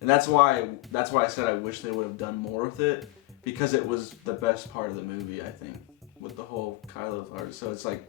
And that's why I said I wish they would have done more with it, because it was the best part of the movie, I think, with the whole Kylo part. So it's like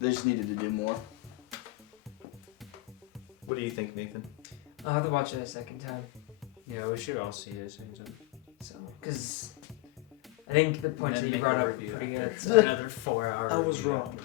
they just needed to do more. what do you think, Nathan? I'll have to watch it a second time. Yeah, we should all see it at the same time. So, because I think the points that And you then brought make a up review pretty after. good. So. Another 4-hour. I was review wrong.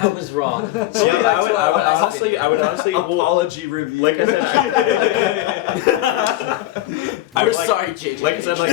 I was wrong. Yeah, I would honestly, well, Apology review. like I said, We're sorry, JJ. Like I said, like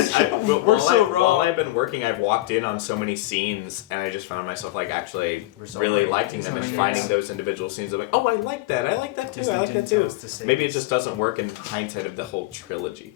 We're so wrong. wrong. While I've been working, I've walked in on so many scenes, and I just found myself like actually really liking them and finding those individual scenes. I'm like, oh, I like that. I like that too. I like that too. Maybe it just doesn't work in hindsight of the whole trilogy.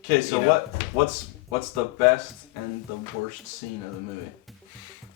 Okay, so You know. what's the best and the worst scene of the movie?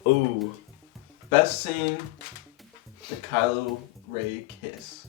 Ooh. Best scene, the Kylo Rey kiss.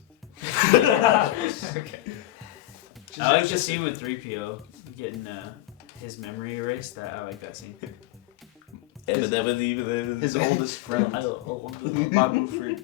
Okay. I like the scene with 3PO getting his memory erased. I like that scene. His oldest friend. Babu Frick.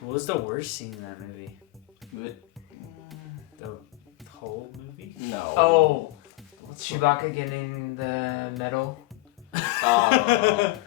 What was the worst scene in that movie? The whole movie? No. Oh, Chewbacca getting the medal because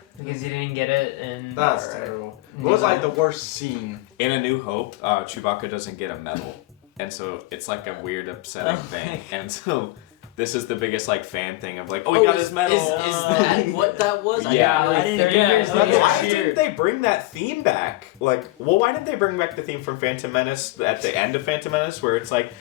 he didn't get it, and That's terrible. What was like the worst scene? In A New Hope, Chewbacca doesn't get a medal, and so it's like a weird, upsetting thing. And so this is the biggest like fan thing of like, oh, he got his medal. Is that what that was? Yeah. like 30 years Yeah, later. Why didn't they bring that theme back? Like, well, why didn't they bring back the theme from Phantom Menace at the end of Phantom Menace, where it's like,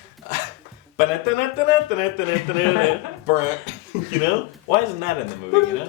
you know, why isn't that in the movie? You know.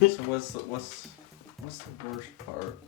So what's the worst part?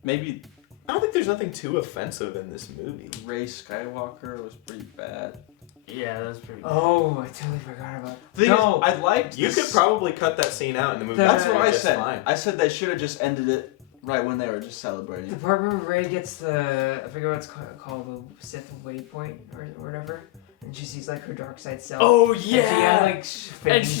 Maybe I don't think there's nothing too offensive in this movie. Rey Skywalker was pretty bad. Yeah, that was pretty. Oh, I totally forgot about. Thing No. is, I liked You this. could probably cut that scene out in the movie. That's what I Just said. fine. I said they should have just ended it right when they were just celebrating. The part where Rey gets I forget what it's called, the Sith waypoint or whatever, and she sees like her dark side self. Oh And she has yeah. like And fangs she's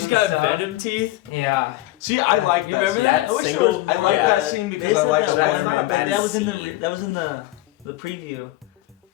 and got stuff. venom teeth. Yeah. See, I like You that. remember scene. that? I wish there was I like more. that scene They because I said like that, Spider-Man. that was in the scene. that was in the preview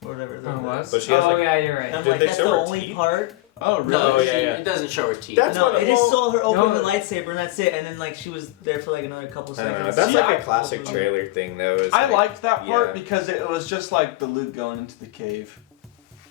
or whatever. Oh, it was? But she has, oh like- yeah, you're right. I'm Did like, they that's show the her only teeth? part. Oh, really? No, Oh, yeah, yeah. it doesn't show her teeth. That's No, what it just well, saw her open no. the lightsaber and that's it. And then like she was there for like another couple I don't know. seconds. That's See, like I- a classic trailer thing, though. Is I like, liked that part yeah. because it was just like the Luke going into the cave.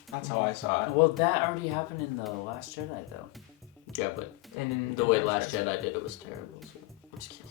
That's how I saw it. Well, that already happened in the Last Jedi, though. Yeah, but And in the way Last Jedi did it was terrible. So I'm just kidding.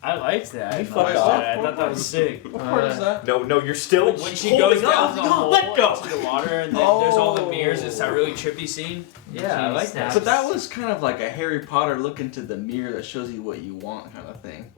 I liked that. You in fucked Last off. Jedi. I thought that was sick. What part is that? No, you're still When she holding goes on. down the hole Let go. into the water, and then there's all the mirrors. It's that really trippy scene. Yeah, I like that. So that was kind of like a Harry Potter look into the mirror that shows you what you want kind of thing.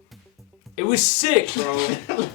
It was sick, bro.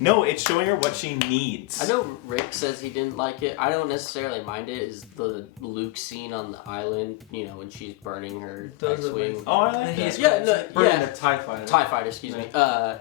No, it's showing her what she needs. I know Rick says he didn't like it. I don't necessarily mind it. Is the Luke scene on the island? You know, when she's burning her Those are X-wing. Oh, I And like he's- that. Yeah, no, Burning yeah. the TIE fighter. TIE fighter, excuse me. I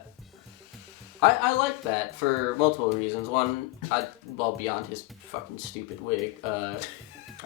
like that for multiple reasons. One, beyond his fucking stupid wig. I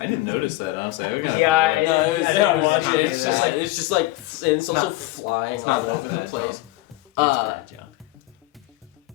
didn't notice that, honestly. I got Yeah, No, it was, I didn't watch it. It's just like, and it's also not- flying it's all not over the that place. It's bad, John.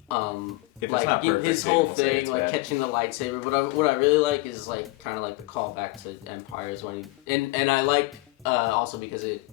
If it's Like not perfect, his then whole we'll say thing, it's like bad. catching the lightsaber. What I really like is like kind of like the callback to Empires when he and I like also because it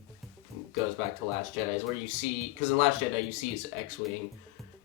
goes back to Last Jedi is where you see because in Last Jedi you see his X-wing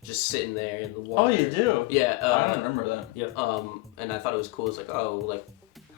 just sitting there in the water. Oh, you do? Yeah. I don't remember that. And I thought it was cool. It's like, oh, like,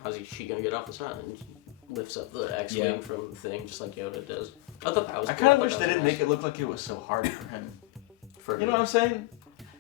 how's she gonna get off this island? And she lifts up the X-wing from the thing, just like Yoda does. I thought that was. I cool. kind of thought wish that they was didn't nice. make it look like it was so hard for him. For You know what I'm saying?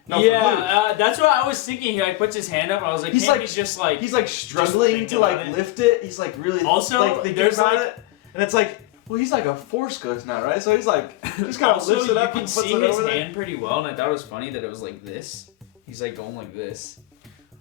No, for Luke. Yeah, that's what I was thinking. He like puts his hand up, and I was like, He's can't like- he just like He's like struggling think to about like it. lift it. He's like really Also, like thinking there's, about like- it, and it's like, well, he's like a Force ghost now, right? So he's like, just kind of also lifts it up you and can puts see it his over there. hand pretty well, and I thought it was funny that it was like this. He's like going like this,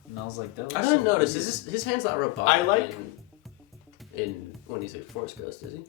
and I was like, that. I looks didn't so notice. weird. His hand's not robotic. I like- in when he's a Force ghost, is he?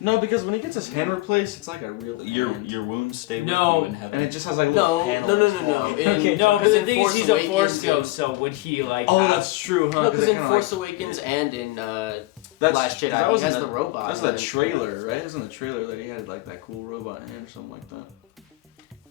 No, because when he gets his hand replaced, it's like a real hand. Your wounds stay with No. you in heaven. And it just has like a No, little no, panel. no, that's no, no. falling. In, No, but because the in thing is, Force he's a Force Awakens ghost, so would he like? Oh, have- that's true, huh? No, because it in kinda Force like, Awakens and in that's, Last Jedi, that he was has in the robot. That's the and- trailer, right? It was in the trailer that he had like that cool robot hand or something like that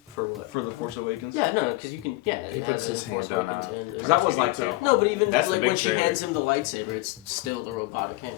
For what? for the Force Awakens. Yeah, no, because you can. Yeah, He it puts has his in Force hand on Awakens a- and- Because that was like too. No, but even That's the like big when she trailer. hands him the lightsaber, it's still the robotic hand.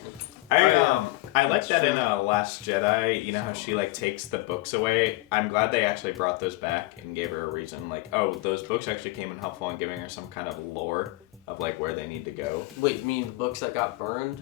I like that in Last Jedi. You know how she like takes the books away. I'm glad they actually brought those back and gave her a reason. Like, oh, those books actually came in helpful in giving her some kind of lore of like where they need to go. Wait, you mean books that got burned?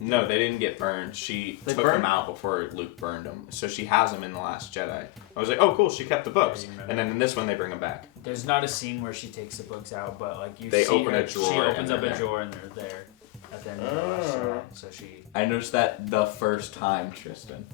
No, they didn't get burned. She They took burned? them out before Luke burned them. So she has them in the Last Jedi. I was like, oh, cool. She kept the books. Yeah, you remember. And then in this one, they bring them back. There's not a scene where she takes the books out, but like you They see open her, a drawer She opens and up a they're there. drawer and they're there at the end of the Last Jedi. So she. I noticed that the first time, Tristan.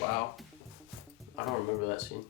Wow. I don't remember that scene.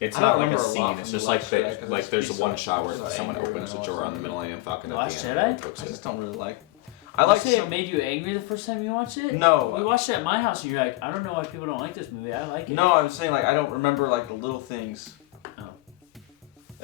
It's I not don't like a remember a lot scene. from It's the just like Last the, Jedi, 'cause like it's there's just one like- shot where just like someone angry opens when a I drawer watch on the it. Millennium Falcon The at Last the end. Jedi? and puts I it. just don't really like. I I like say some. it made you angry the first time you watched it? No. You watched it at my house and you're like, I don't know why people don't like this movie. I like it. No, I'm saying like I don't remember like the little things. Oh.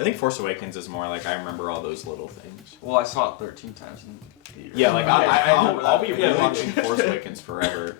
I think Force Awakens is more like I remember all those little things. Well, I saw it 13 times in the theater. Yeah, like I'll be Yeah, rewatching Force Awakens forever.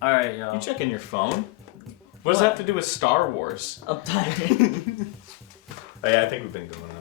All right, y'all. You checking your phone? What does that have to do with Star Wars? I'm tired. Oh, yeah, I think we've been going on.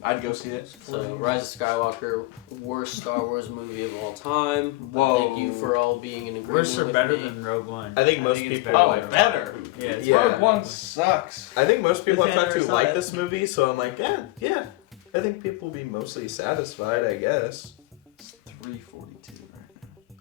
I'd go see it. So, Rise of Skywalker, worst Star Wars movie of all time. Whoa. Thank you for all being in agreement Worse or with better me. than Rogue One? I think most it's people better like than better. Rogue One. Yeah, it's Yeah. Rogue One sucks. I think most people Good have thing I come to never saw like it. this movie, so I'm like, yeah. I think people will be mostly satisfied, I guess. It's 3:42 right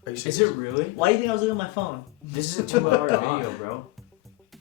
Are you Is serious? it really? Why do you think I was looking at my phone? This is a 2-hour video, bro. now.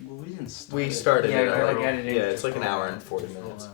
Well, we didn't start We it. started Yeah, it. we're, like, early. editing. Yeah, it's like an hour and 40 minutes.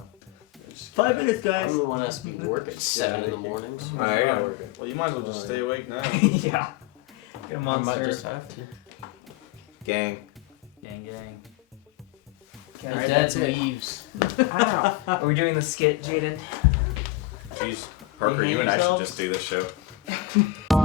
5 minutes, guys. I'm the one that has to be work at 7 in the morning. So Alright, I gotta work it. Well, you might as well just stay awake now. Yeah. Get a I might monster. just have to. Gang. Gang, gang. Okay, My alright, dad that's it. leaves. Are we doing the skit, Jaden? Jeez. Parker, You you and I should yourselves? just do this show.